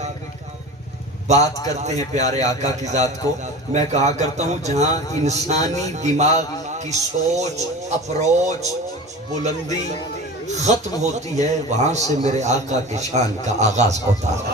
بات کرتے ہیں پیارے آقا کی ذات کو، میں کہا کرتا ہوں جہاں انسانی دماغ کی سوچ، اپروچ، بلندی ختم ہوتی ہے، وہاں سے میرے آقا کی شان کا آغاز ہوتا ہے۔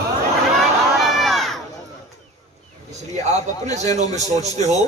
اس لیے آپ اپنے ذہنوں میں سوچتے ہو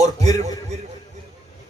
اور پھر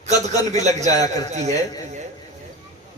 قدغن بھی لگ جایا کرتی ہے۔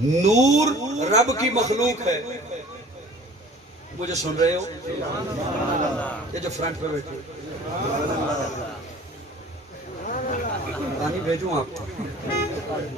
نور رب کی مخلوق ہے، مجھے سن رہے ہو؟ یہ جو فرنٹ پہ بیٹھے پانی بھیجوں آپ کو،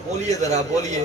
بولیے ذرا بولیے۔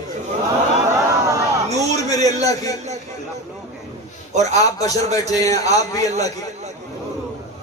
نور میرے اللہ کی، اور آپ بشر بیٹھے ہیں، آپ بھی اللہ کی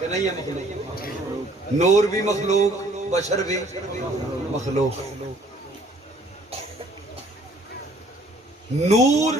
کہ نہیں ہے مخلوق؟ نور بھی مخلوق، بشر بھی مخلوق۔ نور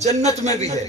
جنت میں بھی ہے،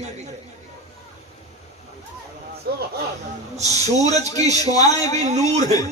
سورج کی شعاعیں بھی نور ہیں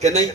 کہ نہیں؟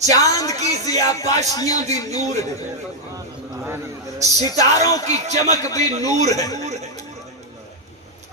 چاند کی ضیاءپاشیاں بھی نور ہیں، ستاروں کی چمک بھی نور ہے۔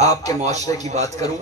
آپ کے معاشرے کی بات کروں،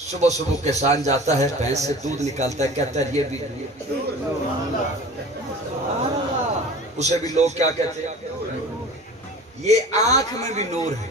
صبح صبح کسان جاتا ہے، بھینس سے دودھ نکالتا ہے، کہتا ہے یہ بھی اسے بھی لوگ کیا کہتے ہیں؟ یہ آنکھ میں بھی نور ہے،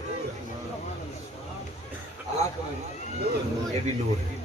آنکھ میں یہ بھی نور ہے،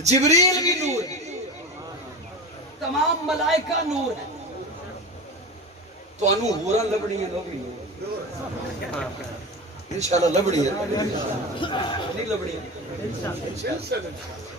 جبریل بھی نور ہے، تمام ملائکہ نور ہے، تو انو ہورا لبڑی ہے، لوگ بھی نور انشاءاللہ لبڑی ہے، نہیں لبڑی ہے۔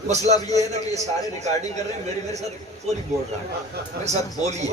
مسئلہ اب یہ ہے نا کہ یہ سارے ریکارڈنگ کر رہے ہیں، میرے ساتھ کوئی بول رہا ہے، میرے ساتھ بولیے،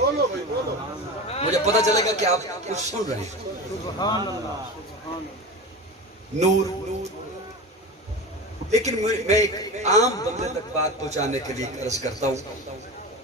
مجھے پتہ چلے گا کہ آپ کچھ سن رہے ہیں۔ نور، لیکن میں ایک عام بندے تک بات پہنچانے کے لیے عرض کرتا ہوں،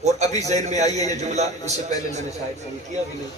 اور ابھی ذہن میں آئی ہے یہ جملہ، اس سے پہلے میں نے شاید فون کیا بھی نہیں۔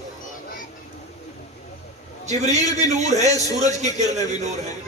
جبریل بھی نور ہے، سورج کی کرنیں بھی نور ہیں،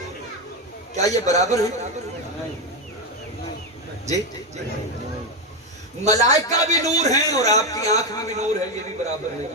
کیا یہ برابر ہیں؟ جی، ملائکہ بھی نور ہیں اور آپ کی آنکھ میں بھی نور ہے، یہ بھی برابر ہے۔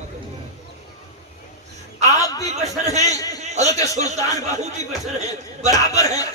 آپ بھی بشر ہیں، حضرت سلطان باہو بھی بشر ہیں، برابر ہیں۔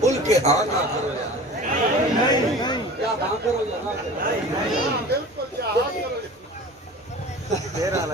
بول کے ہاں نہ کرو یار، ہاں کرو یا نہ کرو۔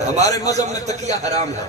ہمارے مذہب میں تکیہ حرام ہے،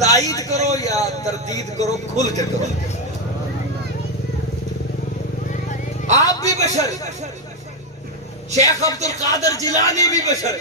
تائید کرو یا تردید کرو، کھل کے کرو۔ آپ بھی بشر، شیخ عبد القادر جیلانی بھی بشر،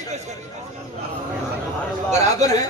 برابر ہیں۔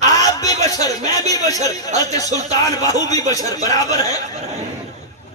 آپ بھی بشر، میں بھی بشر، حضرت سلطان باہو بھی بشر، برابر ہے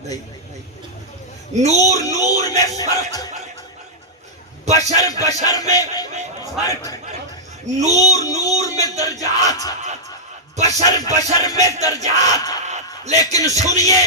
نہیں۔ نور نور میں فرق، بشر بشر میں فرق ہے. نور نور میں درجات, بشر بشر میں درجات. لیکن سنیے,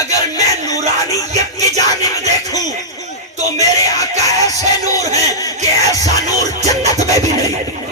اگر میں نورانیت کی جانب دیکھوں تو میرے آقا ایسے نور ہیں کہ ایسا نور جنت میں بھی نہیں.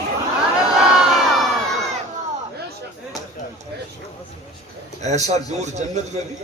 ایسا نور جنت میں بھی,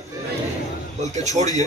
بلکہ چھوڑیے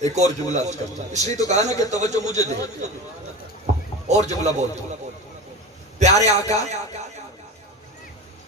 ایک اور جملہ عرض کرتا ہوں, اس لیے تو کہا نا کہ توجہ مجھے دے. اور جملہ بولتا ہوں. پیارے آقا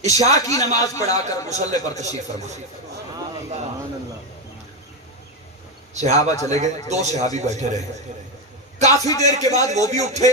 عشاء کی نماز پڑھا کر مصلی پر تشریف فرما. صحابہ چلے گئے, 2 صحابی بیٹھے رہے. کافی دیر کے بعد وہ بھی اٹھے.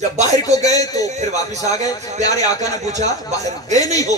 جب باہر کو گئے تو پھر واپس آ گئے. پیارے آقا نے پوچھا باہر گئے نہیں ہو,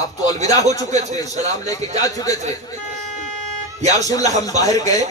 آپ تو الوداع ہو چکے تھے, سلام لے کے جا چکے تھے. یا رسول اللہ ہم باہر گئے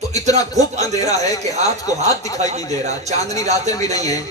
تو اتنا گھپ اندھیرا ہے کہ ہاتھ کو ہاتھ دکھائی نہیں دے رہا, چاندنی راتیں بھی نہیں ہیں,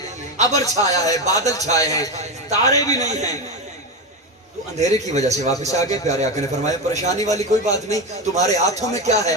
ابر چھایا ہے, بادل چھائے ہیں, تارے بھی نہیں ہیں. تو اندھیرے کی وجہ سے واپس آ گئے. پیارے آقا نے فرمایا پریشانی والی کوئی بات نہیں, تمہارے ہاتھوں میں کیا ہے؟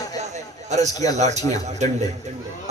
عرض کیا لاٹھیاں, ڈنڈے.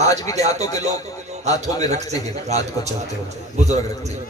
آج بھی دیہاتوں کے لوگ ہاتھوں میں رکھتے ہیں, رات کو چلتے ہوتے بزرگ رکھتے ہیں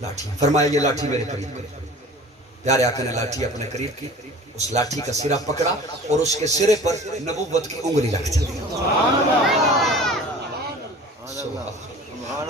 لاٹھی. فرمایا یہ لاٹھی میرے قریب کرے. پیارے آقا نے لاٹھی اپنے قریب کی, اس لاٹھی کا سرا پکڑا اور اس کے سرے پر نبوت کی انگلی رکھ دی.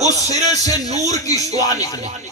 اس سرے سے نور کی شعاع نکلی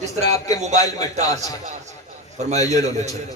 جس طرح آپ کے موبائل میں ٹارچ ہے. فرمایا یہ لو لے چلے.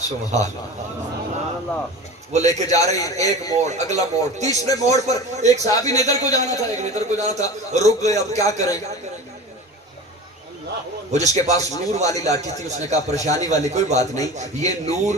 سبحان اللہ. وہ لے کے جا رہے ہیں, ایک موڑ, اگلا موڑ, تیسرے موڑ پر ایک صحابی نے ادھر کو جانا تھا, ایک نے ادھر کو جانا تھا, رک گئے. اب کیا کریں؟ وہ جس کے پاس نور والی لاٹھی تھی اس نے کہا پریشانی والی کوئی بات نہیں, یہ نور,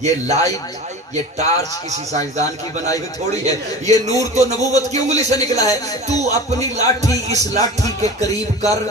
یہ لائٹ, یہ ٹارچ کسی سائنسدان کی بنائی ہوئی تھوڑی ہے, یہ نور تو نبوت کی انگلی سے نکلا ہے. تو اپنی لاٹھی اس لاٹھی کے قریب کر.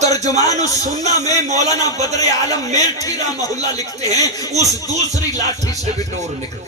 ترجمان السنہ میں مولانا بدر عالم میرٹھی رحمہ اللہ لکھتے ہیں اس دوسری لاٹھی سے بھی نور نکلا.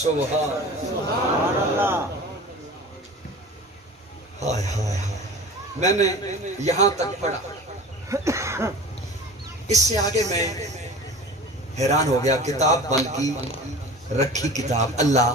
سبحان اللہ. ہائے ہائے ہائے. میں نے یہاں تک پڑھا, اس سے آگے میں حیران ہو گیا. کتاب بند کی, رکھی کتاب, اللہ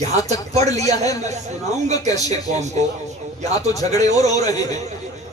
یہاں تک پڑھ لیا ہے, میں سناؤں گا کیسے قوم کو؟ یہاں تو جھگڑے اور ہو رہے ہیں,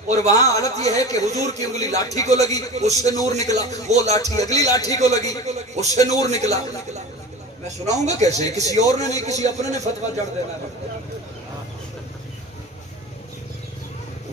اور وہاں حالت یہ ہے کہ حضور کی انگلی لاٹھی کو لگی, اس سے نور نکلا, وہ لاٹھی اگلی لاٹھی کو لگی, اس سے نور نکلا. میں سناؤں گا کیسے؟ کسی اور نے نہیں, کسی اپنے نے فتویٰ جڑ دینا ہے.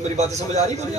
میری باتیں سمجھ آ رہی بڑی؟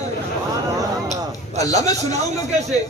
اللہ میں سناؤں گا کیسے؟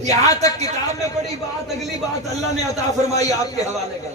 یہاں تک کتاب میں پڑھی بات, اگلی بات اللہ نے عطا فرمائی آپ کے حوالے کر.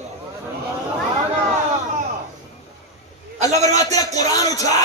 اللہ فرماتے ہیں قرآن اٹھا,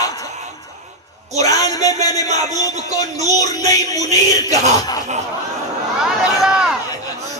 قرآن میں نے محبوب کو نور نہیں منیر کہا.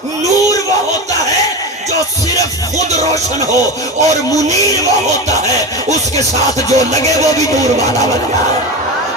نور وہ ہوتا ہے جو صرف خود روشن ہو, اور منیر وہ ہوتا ہے اس کے ساتھ جو لگے وہ بھی نور والا بن جائے.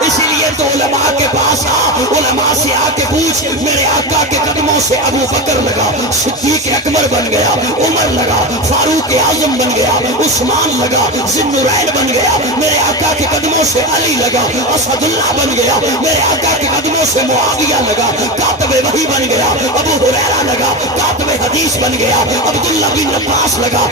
اسی لیے تو علماء کے پاس آ, علماء سے آ کے پوچھ. میرے آقا کے قدموں سے ابو بکر لگا, صدیق اکبر بن گیا, عمر لگا, فاروق اعظم بن گیا, عثمان لگا, ذی النورین بن گیا. میرے آقا کے قدموں سے علی لگا, اسد اللہ بن گیا. میرے آقا کے قدموں سے معاویہ لگا, کاتب وحی بن گیا. ابو ہریرہ لگا, کاتب حدیث بن گیا. عبداللہ بن عباس لگا,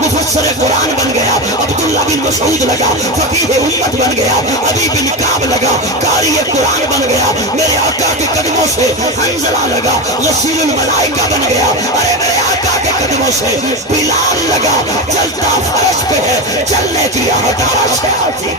مفسر قرآن بن گیا. عبداللہ بن مسعود لگا, فقیہ امت بن گیا. ابی بن کعب لگا, قاری قرآن بن گیا. میرے آقا کے قدموں سے حنظلہ لگا, غسیل الملائکہ بن گیا. ارے میرے آقا کے قدموں سے بلال لگا, چلتا فرش پہ ہے, چلنے کی آہدار سے آتی.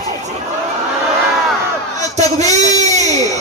تکبیر.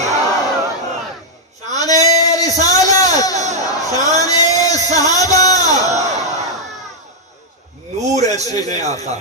شان رسالت, شان صحابہ. نور ایسے ہیں آقا.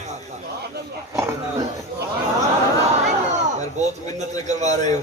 بہت منت کروا رہے ہو.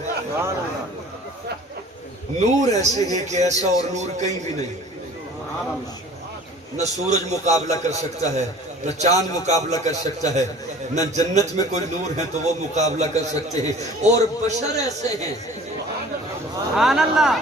نور ایسے ہیں کہ ایسا اور نور کہیں بھی نہیں. نہ سورج مقابلہ کر سکتا ہے, نہ چاند مقابلہ کر سکتا ہے, نہ جنت میں کوئی نور ہے تو وہ مقابلہ کر سکتے ہیں. اور بشر ایسے ہیں. سبحان اللہ.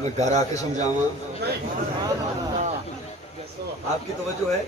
میں گھر آ کے سمجھاؤں, آپ کی توجہ ہے؟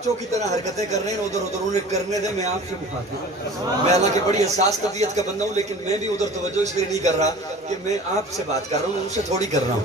بچوں کی طرح حرکتیں کر رہے ہیں ادھر ادھر انہیں کرنے دیں. میں آپ سے مخاطب ہوں. میں حالانکہ بڑی حساس طبیعت کا بندہ ہوں لیکن میں بھی ادھر توجہ اس لیے نہیں کر رہا کہ میں آپ سے بات کر رہا ہوں, ان سے تھوڑی کر رہا ہوں.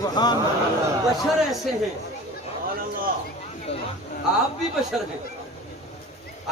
بشر ایسے ہیں, آپ بھی بشر ہیں,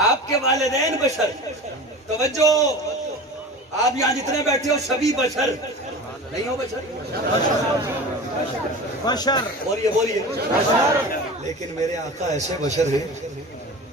آپ کے والدین بشر. توجہ, آپ یہاں جتنے بیٹھے ہو سبھی بشر نہیں ہو. بشر بشر بولیے بولیے. لیکن میرے آقا ایسے بشر ہیں.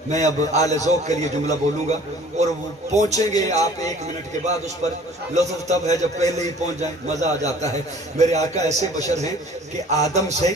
میں اب آل ذوق کے لیے جملہ بولوں گا اور وہ پہنچیں گے آپ 1 منٹ کے بعد اس پر. لطف تب ہے جب پہلے ہی پہنچ جائیں, مزہ آ جاتا ہے. میرے آقا ایسے بشر ہیں کہ آدم سے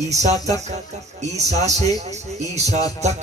عیسیٰ تک, عیسیٰ سے عیسیٰ تک,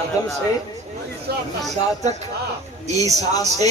آدم سے عیسیٰ تک, عیسیٰ سے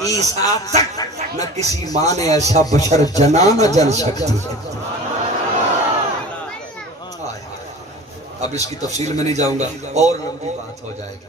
عیسیٰ تک نہ کسی ماں نے ایسا بشر جنا نہ جن سکتی. اب اس کی تفصیل میں نہیں جاؤں گا اور لمبی بات ہو جائے گی.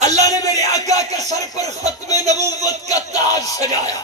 اللہ نے میرے آقا کے سر پر ختم نبوت کا تاج سجایا.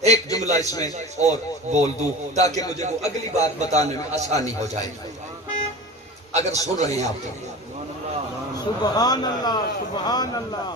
ایک جملہ اس میں اور بول دوں تاکہ مجھے وہ اگلی بات بتانے میں آسانی ہو جائے. اگر سن رہے ہیں آپ تو سبحان اللہ سبحان اللہ.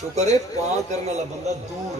شکر ہے پاں کرنے والا بندہ دور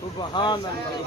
سبحان اللہ.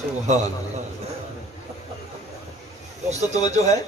سبحان اللہ. دوستو توجہ ہے.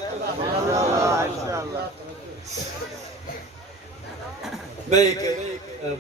میں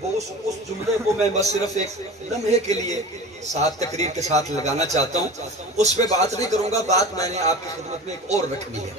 اس جملے کو میں بس صرف ایک لمحے کے لیے ساتھ تقریر کے ساتھ لگانا چاہتا ہوں. اس پہ بات نہیں کروں گا. بات میں نے آپ کی خدمت میں ایک اور رکھنی ہے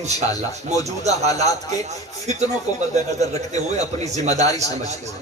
انشاءاللہ, موجودہ حالات کے فتنوں کو مد نظر رکھتے ہوئے, اپنی ذمہ داری سمجھتے ہوئے.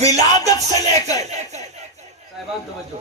ولادت سے لے کر صاحبان توجہ,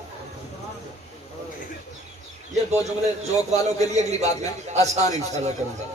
یہ 2 جملے ذوق والوں کے لیے اگلی بات میں آسان انشاءاللہ کروں گا.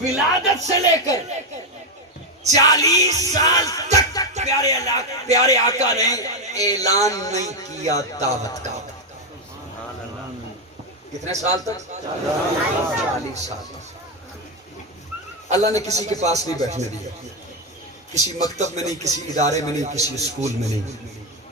ولادت سے لے کر 40 سال تک پیارے آقا نے اعلان نہیں کیا دعوت کا. کتنے سال تک؟ 40 سال تک. اللہ نے کسی کے پاس نہیں بیٹھنے دیا, کسی مکتب میں نہیں, کسی ادارے میں نہیں, کسی اسکول میں نہیں,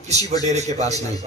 کسی وڈیرے کے پاس نہیں.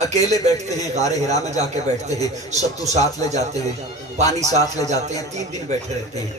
اکیلے بیٹھتے ہیں, غار ہرا میں جا کے بیٹھتے ہیں, ستو ساتھ لے جاتے ہیں, پانی ساتھ لے جاتے ہیں, 3 دن بیٹھے رہتے ہیں.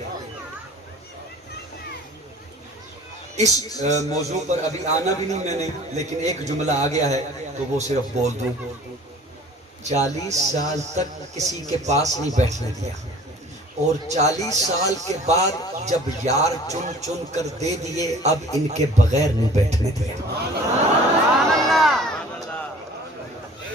اس موضوع پر ابھی آنا بھی نہیں میں نے, لیکن ایک جملہ آ گیا ہے تو وہ صرف بول دوں. 40 سال تک کسی کے پاس نہیں بیٹھنے دیا, اور 40 سال کے بعد جب یار چن چن کر دے دیے, اب ان کے بغیر نہیں بیٹھنے دیا.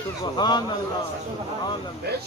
سبحان اللہ سبحان اللہ.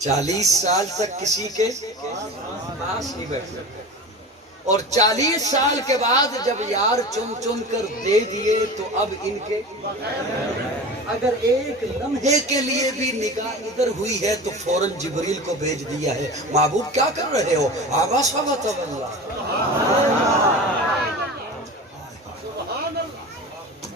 40 سال تک کسی کے پاس نہیں بیٹھنے دیا, اور 40 سال کے بعد جب یار چن چن کر دے دیے تو اب ان کے, اگر ایک لمحے کے لیے بھی نگاہ ادھر ہوئی ہے تو فوراً جبریل کو بھیج دیا ہے, محبوب کیا کر رہے ہو, آواز اللہ.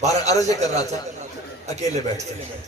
بہر عرض کر رہا تھا, اکیلے بیٹھتے ہیں.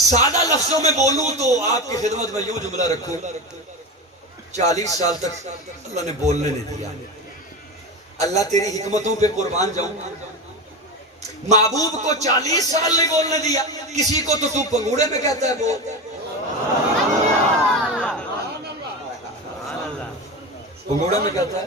سادہ لفظوں میں بولوں تو آپ کی خدمت میں یوں جملہ رکھوں, 40 سال تک اللہ نے بولنے نہیں دیا. اللہ تیری حکمتوں پہ قربان جاؤں, محبوب کو 40 سال نہیں بولنے دیا. کسی کو تو پنگوڑے میں کہتا ہے وہ, پنگوڑے میں کہتا ہے,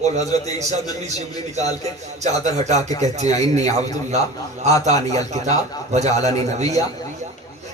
اور حضرت عیسیٰ ننھی سی انگلی نکال کے چادر ہٹا کے کہتے ہیں انی عبد اللہ آتانی الکتاب وجعلنی نبیا.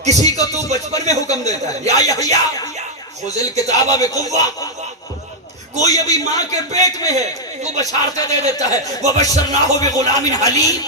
کسی کو تو بچپن میں حکم دیتا ہے یا یحییٰ خذ الکتاب بقوہ. کوئی ابھی ماں کے پیٹ میں ہے تو بشارتیں دے دیتا ہے وبشرناہ بغلام حلیم.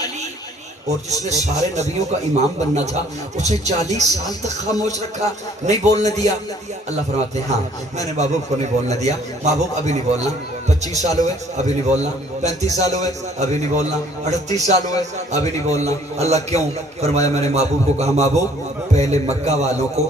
اور جس نے سارے نبیوں کا امام بننا تھا اسے 40 سال تک خاموش رکھا, نہیں بولنے دیا. اللہ فرماتے ہیں ہاں میں نے محبوب کو نہیں بولنے دیا. محبوب ابھی نہیں بولنا. 25 سال ہوئے ابھی نہیں بولنا. 35 سال ہوئے ابھی نہیں بولنا. 38 سال ہوئے ابھی نہیں بولنا. اللہ کیوں؟ فرمایا میں نے محبوب کو کہا محبوب پہلے مکہ والوں کو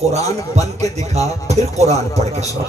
قرآن بن کے دکھا, پھر قرآن پڑھ کے سنا.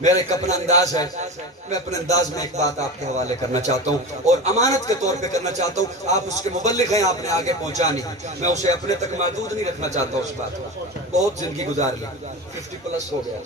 میرا ایک اپنا انداز ہے، میں اپنے انداز میں ایک بات آپ کے حوالے کرنا چاہتا ہوں اور امانت کے طور پہ کرنا چاہتا ہوں. آپ اس کے مبلغ ہیں، آپ نے آگے پہنچانی، میں اسے اپنے تک محدود نہیں رکھنا چاہتا. اس بات بہت زندگی گزار لی، 50+ ہو گیا.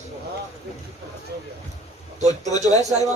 تو توجہ ہے صاحبہ.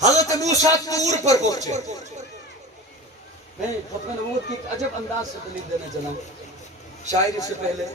حضرت موسیٰ طور پر پہنچے. میں ختم نبوت کی عجب انداز سے دلیل دینے چلا ہوں. شاعری سے پہلے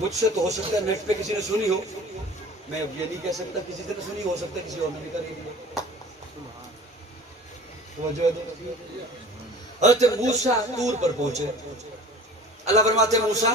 مجھ سے تو ہو سکتا ہے نیٹ پہ کسی نے سنی ہو، میں یہ نہیں کہہ سکتا کسی سے سنی، ہو سکتا ہے کسی اور نے نہیں کری. حضرت موسیٰ طور پر پہنچے. اللہ فرماتے ہیں موسیٰ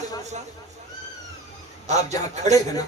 آپ جہاں کھڑے ہیں نا،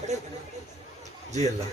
جی اللہ،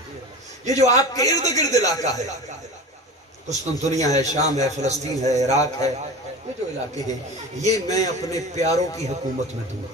یہ جو آپ کے ارد گرد علاقہ ہے، قسطنطنیہ ہے، شام ہے، فلسطین ہے، عراق ہے، یہ جو علاقے ہیں، یہ میں اپنے پیاروں کی حکومت میں دوں گا.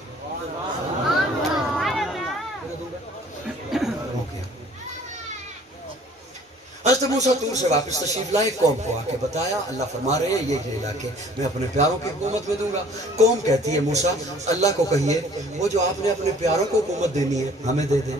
حضرت موسیٰ طور سے واپس تشریف لائے، قوم کو آ کے بتایا. اللہ فرما رہے ہیں یہ علاقے میں اپنے پیاروں کی حکومت میں دوں گا. قوم کہتی ہے موسیٰ اللہ کو کہیے وہ جو آپ نے اپنے پیاروں کو حکومت دینی ہے ہمیں دے دیں.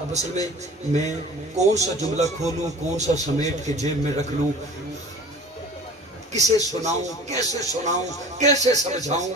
اب اصل میں کون سا جملہ کھولوں، کون سا سمیٹ کے جیب میں رکھ لوں، کسے سناؤں، کیسے سمجھاؤں،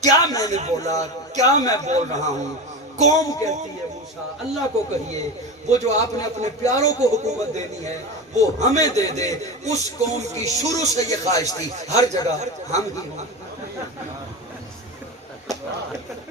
کیا میں نے بولا، کیا میں بول رہا ہوں. قوم کہتی ہے موسیٰ اللہ کو کہیے وہ جو آپ نے اپنے پیاروں کو حکومت دینی ہے وہ ہمیں دے دے. اس قوم کی شروع سے یہ خواہش تھی ہر جگہ ہم ہی ہوں.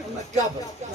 میں کیا بتا.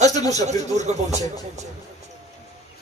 حضرت موسیٰ پھر طور پہ پہنچے.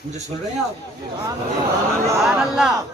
مجھے سن رہے ہیں آپ؟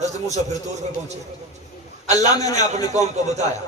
حضرت موسیٰ پھر طور پہ پہنچے. اللہ میں نے اپنی قوم کو بتایا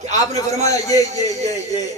کہ آپ نے فرمایا یہ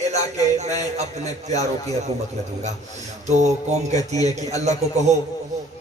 علاقے میں اپنے پیاروں کی حکومت میں دوں گا. تو قوم کہتی ہے کہ اللہ کو کہو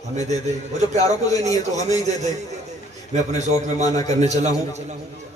ہمیں دے دے، وہ جو پیاروں کو دینی ہے تو ہمیں ہی دے دے. میں اپنے ذوق میں معنی کرنے چلا ہوں.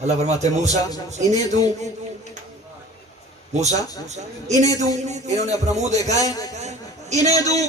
اللہ فرماتے ہیں موسیٰ انہیں دوں، موسیٰ انہیں دوں. انہوں نے اپنا منہ دیکھا ہے. انہیں دوں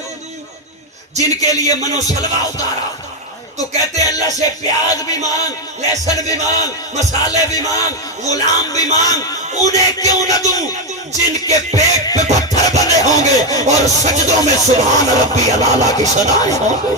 جن کے لیے منو سلوہ اتارا. تو کہتے ہیں اللہ سے پیاز بھی مانگ، لہسن بھی مانگ، مسالے بھی مانگ، غلام بھی مانگ. انہیں کیوں نہ دوں جن کے پیٹ پہ پتھر بنے ہوں گے اور سجدوں میں سبحان ربی العلیٰ کی صدائیں ہوں گے.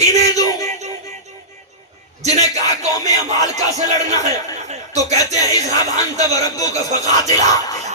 انہیں دوں جنہیں کہا قوم عمالقہ سے لڑنا ہے تو کہتے ہیں اذهب انت وربک فقاتلا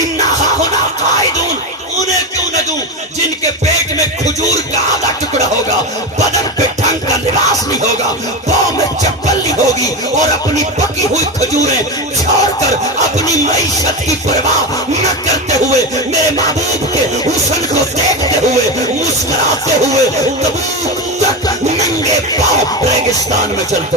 انا ہاہنا قاعدون. انہیں کیوں نہ دوں جن کے پیٹ میں کھجور کا آدھا ٹکڑا ہوگا، بدن پہ ڈھنگ کا لباس نہیں ہوگا، پاؤں میں چپل نہیں ہوگی، اور اپنی پکی ہوئی کھجوریں چھوڑ کر اپنی معیشت کی پرواہ نہ کرتے ہوئے میرے محبوب کے حسن کو دیکھتے ہوئے مسکراتے ہوئے تبوک تک ننگے پاؤں ریگستان میں چلتے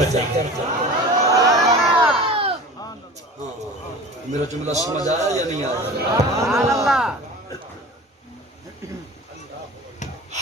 رہتے. میرا جملہ سمجھ آیا یا نہیں آیا؟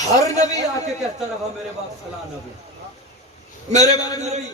ہر نبی آ کے کہتا رہا میرے بعد فلاں نبی، میرے بعد نبی،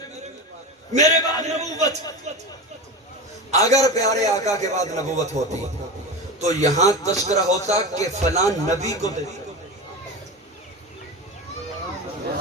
میرے بعد نبوت. اگر پیارے آقا کے بعد نبوت ہوتی تو یہاں تذکرہ ہوتا کہ فلاں نبی کو دے.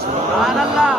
سبحان اللہ.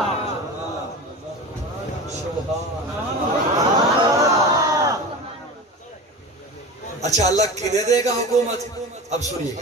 اچھا اللہ کنہیں دے گا حکومت؟ اب سنیے گا.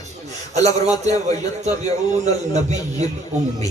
اللہ فرماتے ہیں وَيَتَّبِعُونَ النَّبِيِّ الْأُمِّ.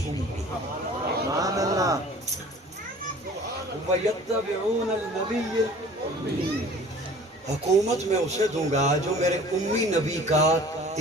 وَيَتَّبِعُونَ النَّبِيِّ الْأُمِّ. حکومت میں اسے دوں گا جو میرے امی نبی کا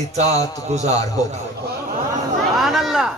اطاعت گزار ہوگا. سبحان اللہ.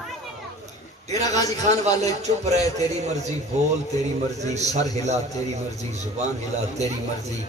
تیرا غازی خان والے چپ رہے، تیری مرضی بول، تیری مرضی سر ہلا، تیری مرضی زبان ہلا، تیری مرضی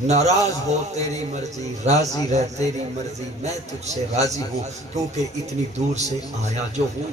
ناراض ہو، تیری مرضی راضی رہ، تیری مرضی. میں تجھ سے راضی ہوں کیونکہ اتنی دور سے آیا جو ہوں.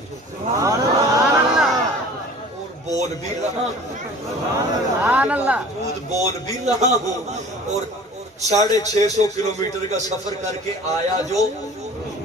اور بول بھی رہا ہوں، خود بول بھی رہا ہوں، اور 650 کلومیٹر کا سفر کر کے آیا جو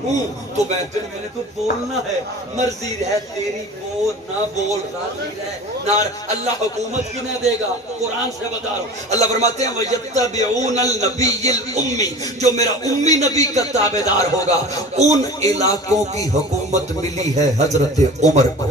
ہوں تو میں نے تو بولنا ہے، مرضی رہ تیری، بول نہ بول، راضی رہ نہ۔ اللہ حکومت کی نہ دے گا، قرآن سے بتا رہا ہوں۔ اللہ فرماتے ہیں وَيَتَّبِعُونَ النَّبِيِّ الْأُمِّي، جو میرا امی نبی کا تابعدار ہوگا، ان علاقوں کی حکومت ملی ہے حضرت عمر کو۔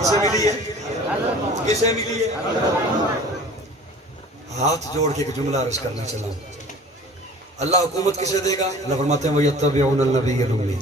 کسے ملی ہے؟ کسے ملی ہے؟ ہاتھ جوڑ کے ایک جملہ عرض کرنا چلا ہوں۔ اللہ حکومت کسے دے گا؟ اللہ فرماتے ہیں وَيَتَّبِعُونَ النَّبِيَّ الْأُمِّيَّ،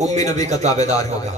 امی نبی کا تابعدار ہوگا،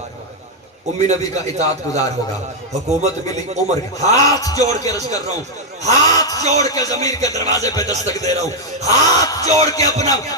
امی نبی کا اطاعت گزار ہوگا، حکومت ملی عمر کا۔ ہاتھ جوڑ کے عرض کر رہا ہوں، ہاتھ جوڑ کے ضمیر کے دروازے پہ دستک دے رہا ہوں، ہاتھ جوڑ کے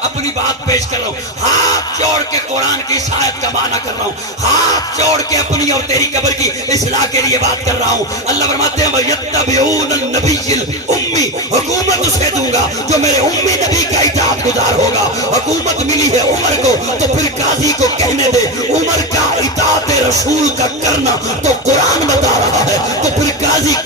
اپنی بات پیش کر رہا ہوں، ہاتھ جوڑ کے قرآن کی آیت کا معنی کر رہا ہوں، ہاتھ جوڑ کے اپنی اور تیری قبر کی اصلاح کے لیے بات کر رہا ہوں۔ اللہ فرماتے ہیں وَيَتَّبِعُونَ النَّبِيِّ الْأُمِّي، حکومت اسے دوں گا جو میرے امی نبی کا اطاعت گزار ہوگا۔ حکومت ملی ہے عمر کو، تو پھر قاضی کو کہنے دے عمر کا اطاعت رسول کا کرنا تو قرآن بتا رہا ہے، تو پھر قاضی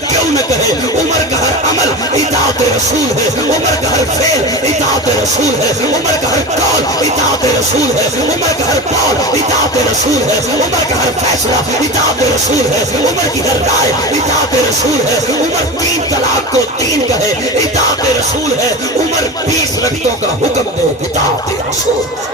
کیوں نہ کہے عمر کا ہر عمل اطاعت رسول ہے، عمر کا ہر فعل اطاعت رسول ہے، عمر کا ہر قول اطاعت رسول ہے، عمر کا ہر قول اطاعت رسول ہے، عمر کا ہر فیصلہ اطاعت رسول ہے، عمر کی ہر رائے اطاعت رسول ہے، عمر 3 طلاق کو 3 کہے اطاعت رسول ہے، عمر 20 رکعتوں کا حکم دے اطاعت رسول ہے۔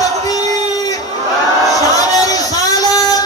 تکبیر، شان رسالت،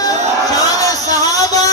شان صحابہ،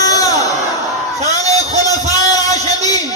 شان خلفاء راشدین۔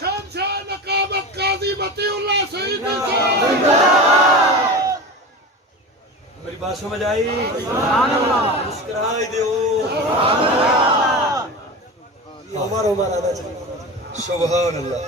شہنشاہ نقابت قاضی مطیع اللہ سعیدی صاحب۔ میری بات سمجھ آئی؟ مسکرائے دیو۔ سبحان اللہ۔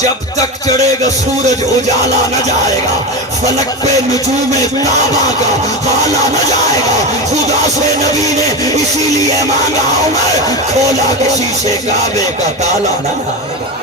جب تک چڑھے گا سورج اجالا نہ جائے گا، فلک پہ نجوم تابا کا حالا نہ جائے گا۔ خدا سے نبی نے اسی لیے مانگا عمر، کھولا کسی سے کعبے کا تالا نہ جائے گا۔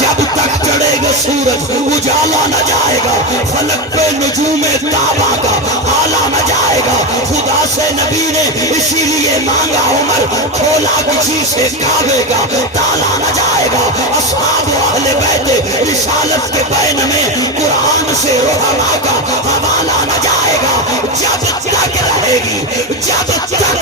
جب تک چڑھے گا سورج اجالا نہ جائے گا، فلک پہ نجوم تابا کا حالا نہ جائے گا۔ خدا سے نبی نے اسی لیے مانگا عمر، کھولا کسی سے کعبے کا تالا نہ جائے گا۔ اصحاب و اہل بیت رسالت کے بین میں قرآن سے رحماء کا حوالہ نہ جائے گا۔ جب تک رہے گی، جب تک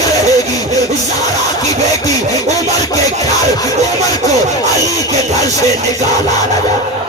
رہے گی زہرا کی بیٹی عمر کے گھر، عمر کو علی کے گھر سے نکالا نہ جائے۔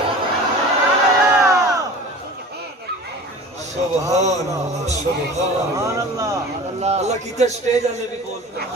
سبحان اللہ، سبحان اللہ۔ اللہ کی تو سٹیج والے بھی بولتے ہیں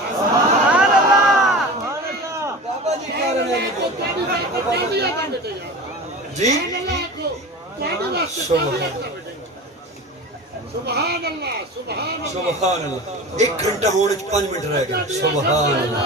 بابا جی کہہ رہے ہیں جی سبحان اللہ، سبحان اللہ۔ سبحان اللہ۔ 1 گھنٹہ ہونے 5 منٹ رہ گئے۔ سبحان اللہ۔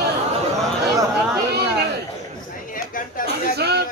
صاحب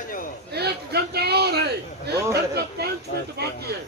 1 گھنٹہ اور ہے، 1 گھنٹہ 5 منٹ باقی ہے۔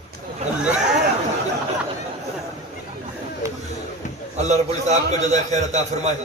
اللہ رب العزت آپ کو جزائے خیر عطا فرمائے۔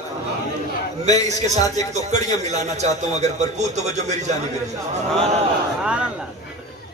میں اس کے ساتھ 1-2 کڑیاں ملانا چاہتا ہوں، اگر بھرپور توجہ میری جانب رہے۔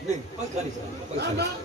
نہیں، پنکھا نہیں چاہیے، پنکھا نہیں۔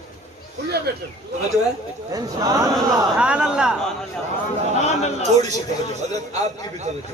کھلے بیٹھے۔ توجہ ہے؟ تھوڑی سی توجہ، حضرت آپ کی بھی توجہ،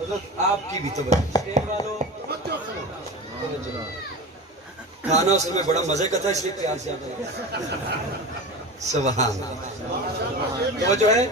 حضرت آپ کی بھی توجہ۔ کھانا اصل میں بڑا مزے کا تھا، اس لیے پیار سے آپ نے۔ سبحان اللہ۔ توجہ ہے؟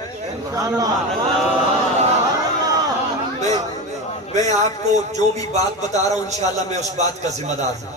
میں آپ کو جو بھی بات بتا رہا ہوں انشاءاللہ میں اس بات کا ذمہ دار ہوں،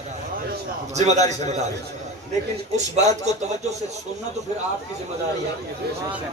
ذمہ داری سے بتا رہا ہوں، لیکن اس بات کو توجہ سے سننا تو پھر آپ کی ذمہ داری ہے۔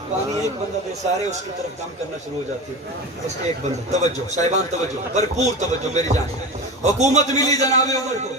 پانی ایک بندہ دے، سارے اس کی طرف کام کرنا شروع ہو جاتی ہے، اس کے ایک بندہ۔ توجہ صاحبان، توجہ، بھرپور توجہ میری جانب۔ حکومت ملی جناب عمر کو،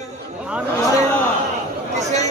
کسے؟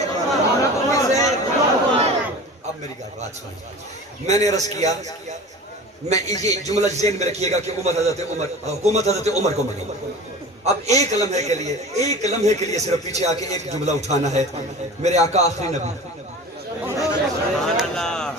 اب میری بات سنیے۔ میں نے عرض کیا، میں یہ جملہ ذہن میں رکھیے گا کہ حکومت حضرت عمر کو ملی۔ اب ایک لمحے کے لیے صرف پیچھے آ کے ایک جملہ اٹھانا ہے۔ میرے آقا آخری نبی،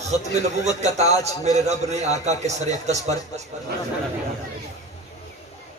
ختم نبوت کا تاج میرے رب نے آقا کے سر اقدس پر،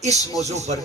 اس موضوع پر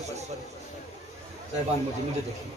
صاحبان مجھے دیکھیں،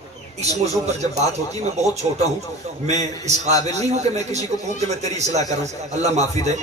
اس موضوع پر جب بات ہوتی ہے، میں بہت چھوٹا ہوں، میں اس قابل نہیں ہوں کہ میں کسی کو کہوں کہ میں تیری اصلاح کروں، اللہ معافی دے،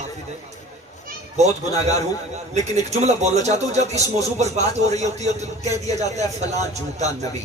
بہت گناہگار ہوں، لیکن ایک جملہ بولنا چاہتا ہوں۔ جب اس موضوع پر بات ہو رہی ہوتی ہے تو کہہ دیا جاتا ہے فلاں جھوٹا نبی،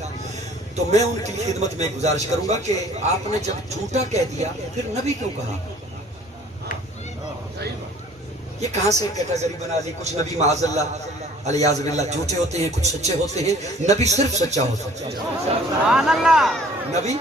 تو میں ان کی خدمت میں گزارش کروں گا کہ آپ نے جب جھوٹا کہہ دیا پھر نبی کیوں کہا؟ یہ کہاں سے کیٹیگری بنا دی؟ کچھ نبی معاذ اللہ علیاذ باللہ جھوٹے ہوتے ہیں، کچھ سچے ہوتے ہیں، نبی صرف سچا ہوتا ہے۔ نبی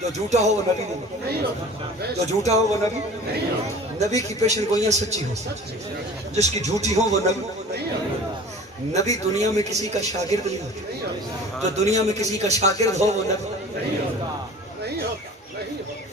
جو جھوٹا ہو وہ نبی نہیں، جو جھوٹا ہو وہ نبی۔ نبی کی پیشن گوئیاں سچی ہو، جس کی جھوٹی ہو وہ نبی۔ نبی دنیا میں کسی کا شاگرد نہیں ہوتا، جو دنیا میں کسی کا شاگرد ہو وہ نبی۔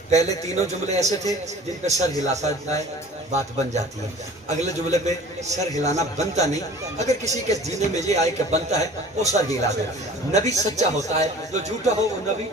پہلے تینوں جملے ایسے تھے جن پہ سر ہلاتا جائے بات بن جاتی ہے، اگلے جملے پہ سر ہلانا بنتا نہیں، اگر کسی کے جینے میں یہ آئے کہ بنتا ہے وہ سر ہلا دے۔ نبی سچا ہوتا ہے، جو جھوٹا ہو وہ نبی۔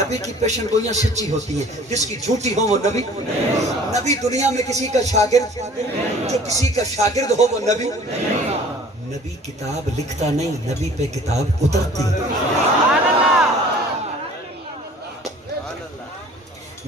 نبی کی پیشن گوئیاں سچی ہوتی ہیں، جس کی جھوٹی ہو وہ نبی۔ نبی دنیا میں کسی کا شاگرد، جو کسی کا شاگرد ہو وہ نبی۔ نبی کتاب لکھتا نہیں، نبی پہ کتاب اترتی۔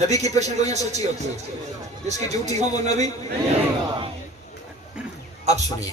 نبی کی پیشن گوئیاں سچی ہوتی ہیں، جس کی جھوٹی ہو وہ نبی۔ اب سنیے،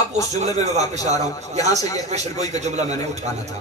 اب اس جملے میں واپس آ رہا ہوں، یہاں سے یہ پیشن گوئی کا جملہ میں نے اٹھانا تھا۔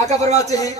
آقا فرماتے ہیں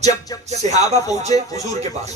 جب صحابہ پہنچے حضور کے پاس،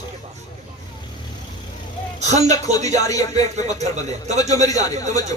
خندق کھودی جا رہی ہے، پیٹ پہ پتھر بندھے، توجہ میری جانب، توجہ۔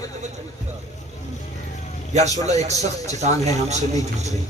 یا رسول اللہ ایک سخت چٹان ہے، ہم سے نہیں جھوٹ رہی۔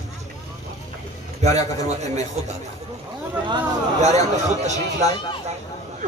پیارے آقا فرماتے ہیں میں خود آتا ہوں۔ پیارے آقا خود تشریف لائے،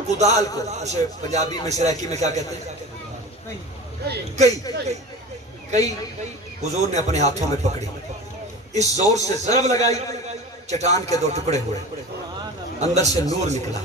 کدال کو اسے پنجابی میں سرائکی میں کیا کہتے ہیں؟ کئی حضور نے اپنے ہاتھوں میں پکڑی، اس زور سے ضرب لگائی، چٹان کے 2 ٹکڑے ہوئے، اندر سے نور نکلا۔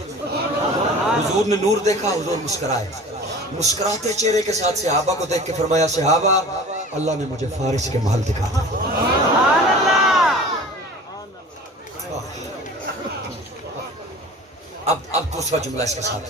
حضور نے نور دیکھا، حضور مسکرائے، مسکراتے چہرے کے ساتھ صحابہ کو دیکھ کے فرمایا صحابہ اللہ نے مجھے فارس کے محل دکھا دیا۔ اب دوسرا جملہ اس کے ساتھ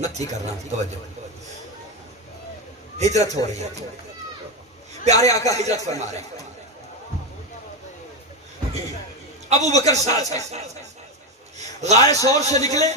نتھی کرنا، توجہ۔ ہجرت ہو رہی ہے، پیارے آقا ہجرت فرما رہے ہیں، ابو بکر ساتھ ہے، غار ثور سے نکلے،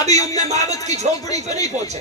ابھی ام معبد کی جھونپڑی پہ نہیں پہنچے،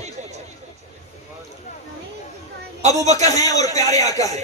ابو بکر ہیں اور پیارے آقا ہیں،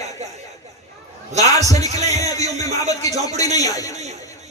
غار سے نکلے ہیں، ابھی ام معبد کی جھونپڑی نہیں آئی۔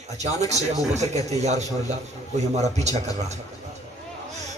اچانک سے ابو بکر کہتے ہیں یا رسول اللہ کوئی ہمارا پیچھا کر رہا ہے۔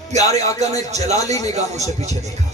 پیارے آقا نے جلالی نگاہوں سے پیچھے دیکھا۔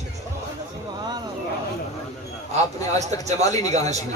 آپ نے آج تک جمالی نگاہیں سنی،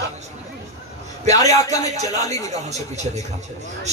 پیارے آقا نے جلالی نگاہوں سے پیچھے دیکھا۔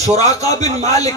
سراقہ بن مالک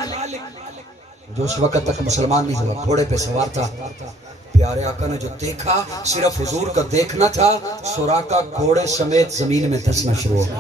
جو اس وقت تک مسلمان نہیں ہوا، گھوڑے پہ سوار تھا، پیارے آقا نے جو دیکھا صرف حضور کا دیکھنا تھا، سراقہ گھوڑے سمیت زمین میں دھسنا شروع ہو گیا،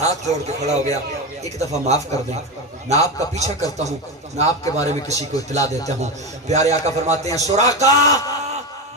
ہاتھ جوڑ کے کھڑا ہو گیا، ایک دفعہ معاف کر دیں، نہ آپ کا پیچھا کرتا ہوں نہ آپ کے بارے میں کسی کو اطلاع دیتا ہوں۔ پیارے آقا فرماتے ہیں سراقہ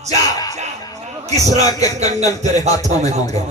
جا، کسرا کے کنگن تیرے ہاتھوں میں ہوں گے۔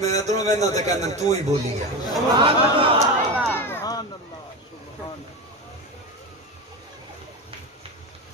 میں ادھروں وینا تے کہنا تو ہی بولی گیا۔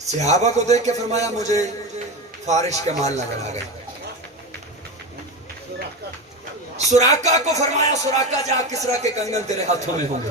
صحابہ کو دیکھ کے فرمایا مجھے فارس کے محل نظر آ گئے۔ سراقہ کو فرمایا سراقہ جا، کسرا کے کنگن تیرے ہاتھوں میں ہوں گے۔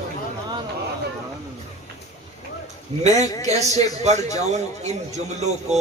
میں کیسے بڑھ جاؤں ان جملوں کو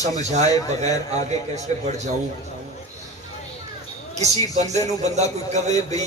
سمجھائے بغیر، آگے کیسے بڑھ جاؤں؟ کسی بندے نو بندہ کوئی کہے بھی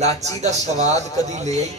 لاچی دا سواد کدی لے آئی،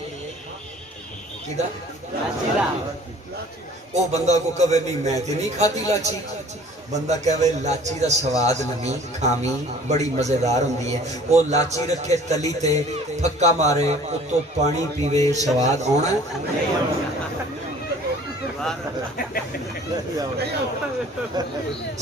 کدا او بندہ کو کہے نہیں میں تے نہیں کھاتی لاچی، بندہ کہے لاچی دا سواد نہیں کھامی بڑی مزیدار ہوندی ہے، او لاچی رکھے تلی تے پھکا مارے اتو پانی پیوے، سواد آنا ہے؟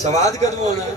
سواد کدو ہونا ہے؟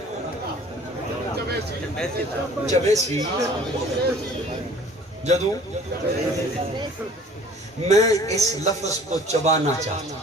جبے سی جدو میں اس لفظ کو چبانا چاہتا ہوں،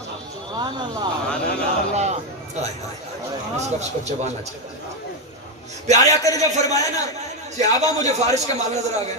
اس لفظ کو چبانا چاہتا ہوں۔ پیارے آقا نے جب فرمایا نا صحابہ مجھے فارس کے مال نظر آ گئے،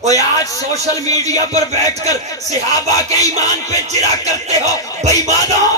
اور آج سوشل میڈیا پر بیٹھ کر صحابہ کے ایمان پہ چرا کرتے ہو بے ایمانوں،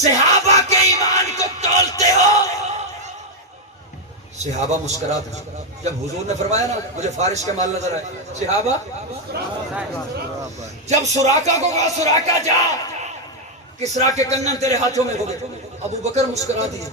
صحابہ کے ایمان کو صحابہ مسکراتے. جب حضور نے فرمایا نا مجھے فارس کے مال نظر آئے, صحابہ جب سراقہ کو کہا سراقہ جا کسرا کے کنگن تیرے ہاتھوں میں ہو گئے, ابو بکر مسکرا دیے.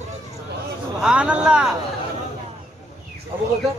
سبحان اللہ. ابو بکر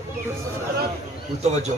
توجہ.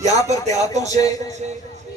یہاں پر دیہاتوں سے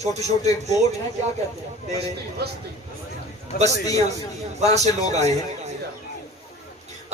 چھوٹے چھوٹے گوٹ ہیں, کیا کہتے ہیں, ڈیرے, بستیاں, وہاں سے لوگ آئے ہیں.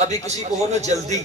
ابھی کسی کو ہو نا جلدی,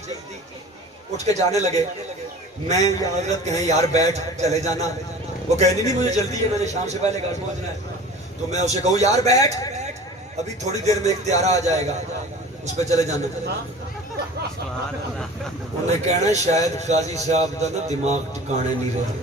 اٹھ کے جانے لگے, میں یا حضرت کہیں یار بیٹھ چلے جانا, وہ کہنی نہیں مجھے جلدی ہے, میں نے شام سے پہلے گھر پہنچنا ہے, تو میں اسے کہوں یار بیٹھ ابھی تھوڑی دیر میں ایک طیارہ آ جائے گا, اس پہ چلے جانا. انہوں نے کہنا شاید قاضی صاحب دا نا دماغ ٹکانے نہیں رہے.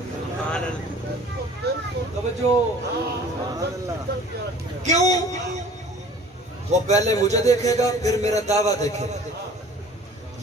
توجہ. کیوں؟ وہ پہلے مجھے دیکھے گا پھر میرا دعویٰ دیکھے گا.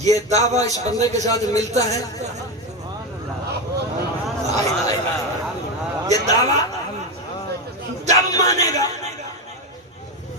یہ دعویٰ اس بندے کے ساتھ ملتا ہے, یہ دعویٰ جب مانے گا.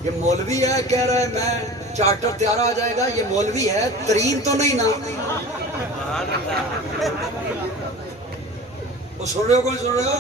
یہ مولوی ہے کہہ رہا ہے میں چارٹر تیار آ جائے گا, یہ مولوی ہے ترین تو نہیں نا. وہ سن رہے ہو کون سن رہے ہو؟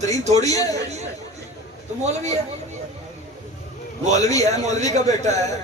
ترین تھوڑی ہے, تو مولوی ہے. مولوی ہے, مولوی کا بیٹا ہے,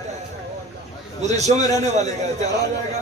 مدرسوں میں رہنے والے کا تیار آ جائے گا.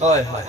ہائے ہائے.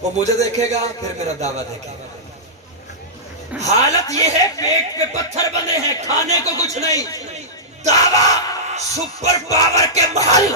وہ مجھے دیکھے گا پھر میرا دعویٰ دیکھے گا. حالت یہ ہے پیٹ پہ پتھر بنے ہیں, کھانے کو کچھ نہیں. دعویٰ سپر پاور کے محل.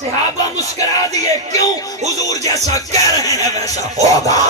صحابہ مسکرا دیے, کیوں؟ حضور جیسا کہہ رہے ہیں ویسا ہوگا.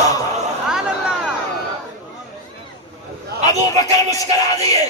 ابو بکر مسکرا دیے.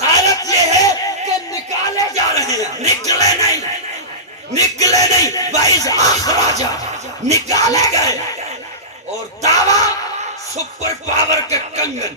حالت یہ ہے کہ نکالے جا رہے ہیں, نکلے نہیں, نکلے نہیں, وائز اخراجہ نکالے گئے. اور دعویٰ سپر پاور کے کنگن.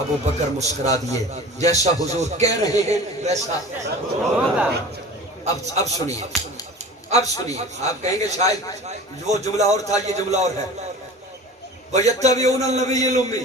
ابو بکر مسکرا دیے, جیسا حضور کہہ رہے ہیں ویسا. اب سنیے, اب سنیے. آپ کہیں گے شاید وہ جملہ اور تھا, یہ جملہ اور ہے. وَيَتَّبِعُونَ النَّبِيَّ الْأُمِّيَّ,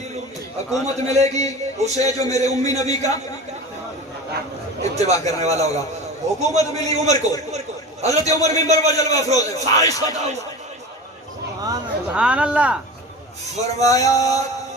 حکومت ملے گی اسے جو میرے امی نبی کا اتباع کرنے والا ہوگا. حکومت ملی عمر کو, حضرت عمر بن بربہ جلوہ افروز ہے, فارس فتح ہوا. سبحان اللہ. فرمایا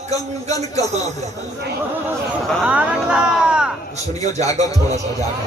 کنگن کہاں ہے؟ سبحان اللہ. سنیو, جاگو تھوڑا سا جاگو.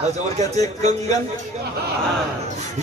حضرت عمر کہتے ہیں کنگن,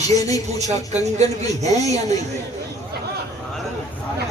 یہ نہیں پوچھا کنگن بھی ہیں یا نہیں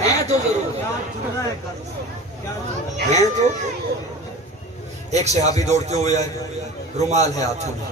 ہیں, تو ضرور ہیں. تو ایک صحابی دوڑتے ہوئے آئے, رومال ہے ہاتھوں میں,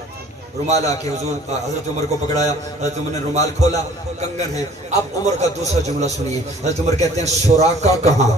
رومال آ کے حضرت عمر کو پکڑایا. حضرت عمر نے رومال کھولا, کنگن ہے. اب عمر کا دوسرا جملہ سنیے. حضرت عمر کہتے ہیں سراقہ کہاں؟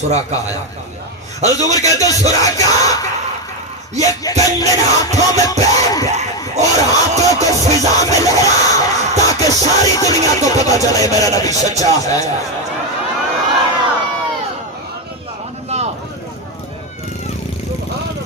سراقہ آیا. حضرت عمر کہتے ہیں سراقہ, یہ کنگن ہاتھوں میں پہن اور ہاتھوں کو فضا میں لہرا, تاکہ ساری دنیا کو پتہ چلے میرا نبی سچا ہے.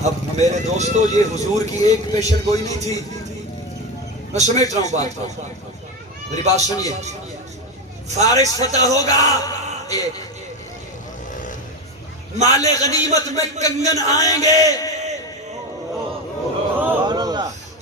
اب میرے دوستو, یہ حضور کی ایک پیشن گوئی نہیں تھی. میں سمیٹ رہا ہوں بات کو, میری بات سنیے. فارس فتح ہوگا, ایک مال غنیمت میں کنگن آئیں گے.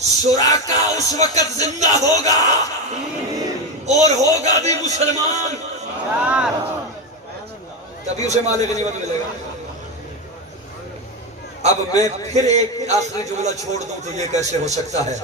سراقہ اس وقت زندہ ہوگا اور ہوگا بھی مسلمان, تبھی اسے مال غنیمت ملے گا. اب میں پھر ایک آخری جملہ چھوڑ دوں تو یہ کیسے ہو سکتا ہے,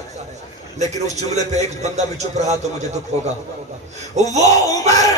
لیکن اس جملے پہ ایک بندہ بھی چپ رہا تو مجھے دکھ ہوگا. وہ عمر,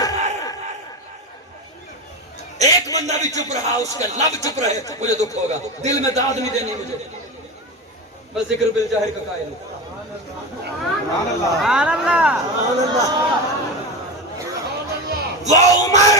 ایک بندہ بھی چپ رہا, اس کا لب چپ رہے, مجھے دکھ ہوگا. دل میں داد نہیں دینی مجھے, میں ذکر بالجاہر کا قائل ہوں. سبحان اللہ. وہ عمر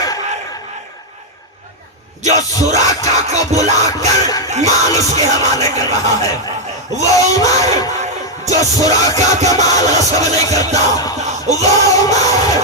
جو سراقہ کو بلا کر مال اس کے حوالے کر رہا ہے, وہ عمر جو سراقہ کا مال غصب نہیں کرتا, وہ عمر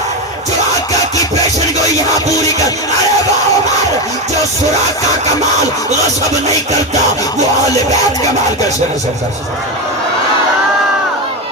جو آقا کی پیشن گوئی یہاں پوری کر, ارے وہ عمر جو سراقہ کا مال غصب نہیں کرتا, وہ اہل بیت کا مال کیسے غصب کرتا؟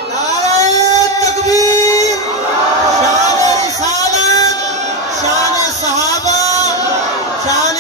نعرہ تکبیر, شان رسالت, شان صحابہ, شان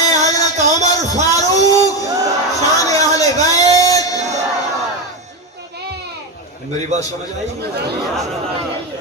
میری بات سمجھ آئی؟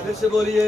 پھر سے بولیے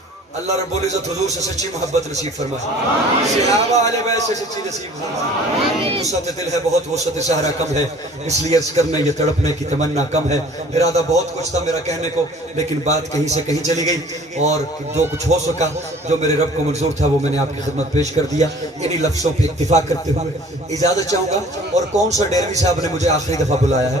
اللہ رب العزت حضور سے سچی محبت نصیب فرمائے، صحابہ اہل بیت سے سچی نصیب فرمائے۔ وسعت دل ہے بہت، وسعت صحرا کم ہے، اس لیے عرض کرنے یہ تڑپنے کی تمنا کم ہے۔ ارادہ بہت کچھ تھا میرا کہنے کو، لیکن بات کہیں سے کہیں چلی گئی، اور جو کچھ ہو سکا جو میرے رب کو منظور تھا وہ میں نے آپ کی خدمت پیش کر دیا۔ انہی لفظوں پہ اکتفا کرتے ہوئے اجازت چاہوں گا، اور کون سا ڈیروی صاحب نے مجھے آخری دفعہ بلایا ہے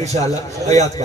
انشاءاللہ حیات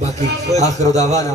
باقی آخر دعوانا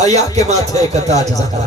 حیا کے ماتھے کا تاج زہرا۔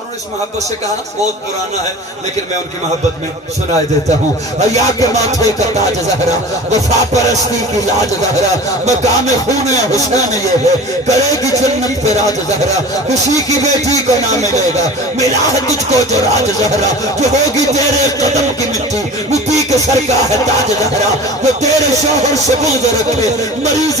اس محبت سے کہا بہت پرانا ہے، لیکن میں ان کی محبت میں سنائے دیتا ہوں۔ حیا کے ماتھے کا تاج زہرا، وفا پرستی کی لاج زہرا، مقام خون حسین یہ ہے، کرے گی جنت پہ راج زہرا، اسی کی بیٹی کو نہ ملے گا، ملا ہے تجھ کو جو راج زہرا، جو ہوگی تیرے قدم کی مٹی، مٹی کے سر کا ہے تاج زہرا، وہ تیرے شوہر سے بغض رکھے، مریض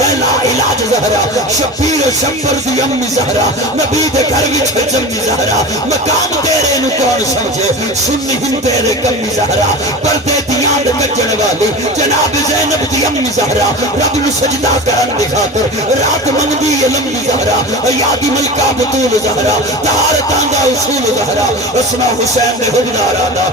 ہے لا علاج زہرا، شبیر شبر دی امی زہرا، نبی دے گھر وچ ہے جمی زہرا، مقام تیرے نو کون سمجھے، سنی ہم تیرے کمی زہرا، پردے دیاں دے کجن والی جناب زینب دی امی زہرا، رب نو سجدہ کرن دی خاطر رات منگدی یہ لمبی زہرا، یادی ملکہ بطول زہرا، طہارتاں دا اصول زہرا، اسما حسین نے حبدارا دا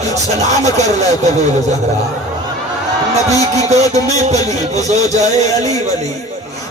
سلام کر لے قبول زہرا۔ نبی کی گود میں پلی وہ زوجہ علی ولی،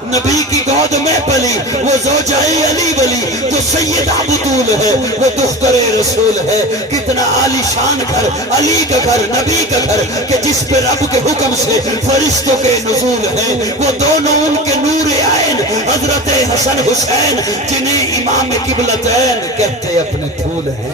نبی کی گود میں پلی وہ زوجہ علی ولی، جو سیدہ بطول ہے وہ دختر رسول ہے۔ کتنا عالی شان گھر، علی کا گھر، نبی کا گھر، کہ جس پہ رب کے حکم سے فرشتوں کے نزول ہیں، وہ دونوں ان کے نور عین حضرت حسن حسین، جنہیں امام قبلتین کہتے اپنے پھول ہیں۔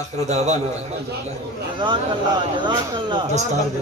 آخر دعوانا الحمدللہ۔ جزاک اللہ جزاک اللہ دستار دے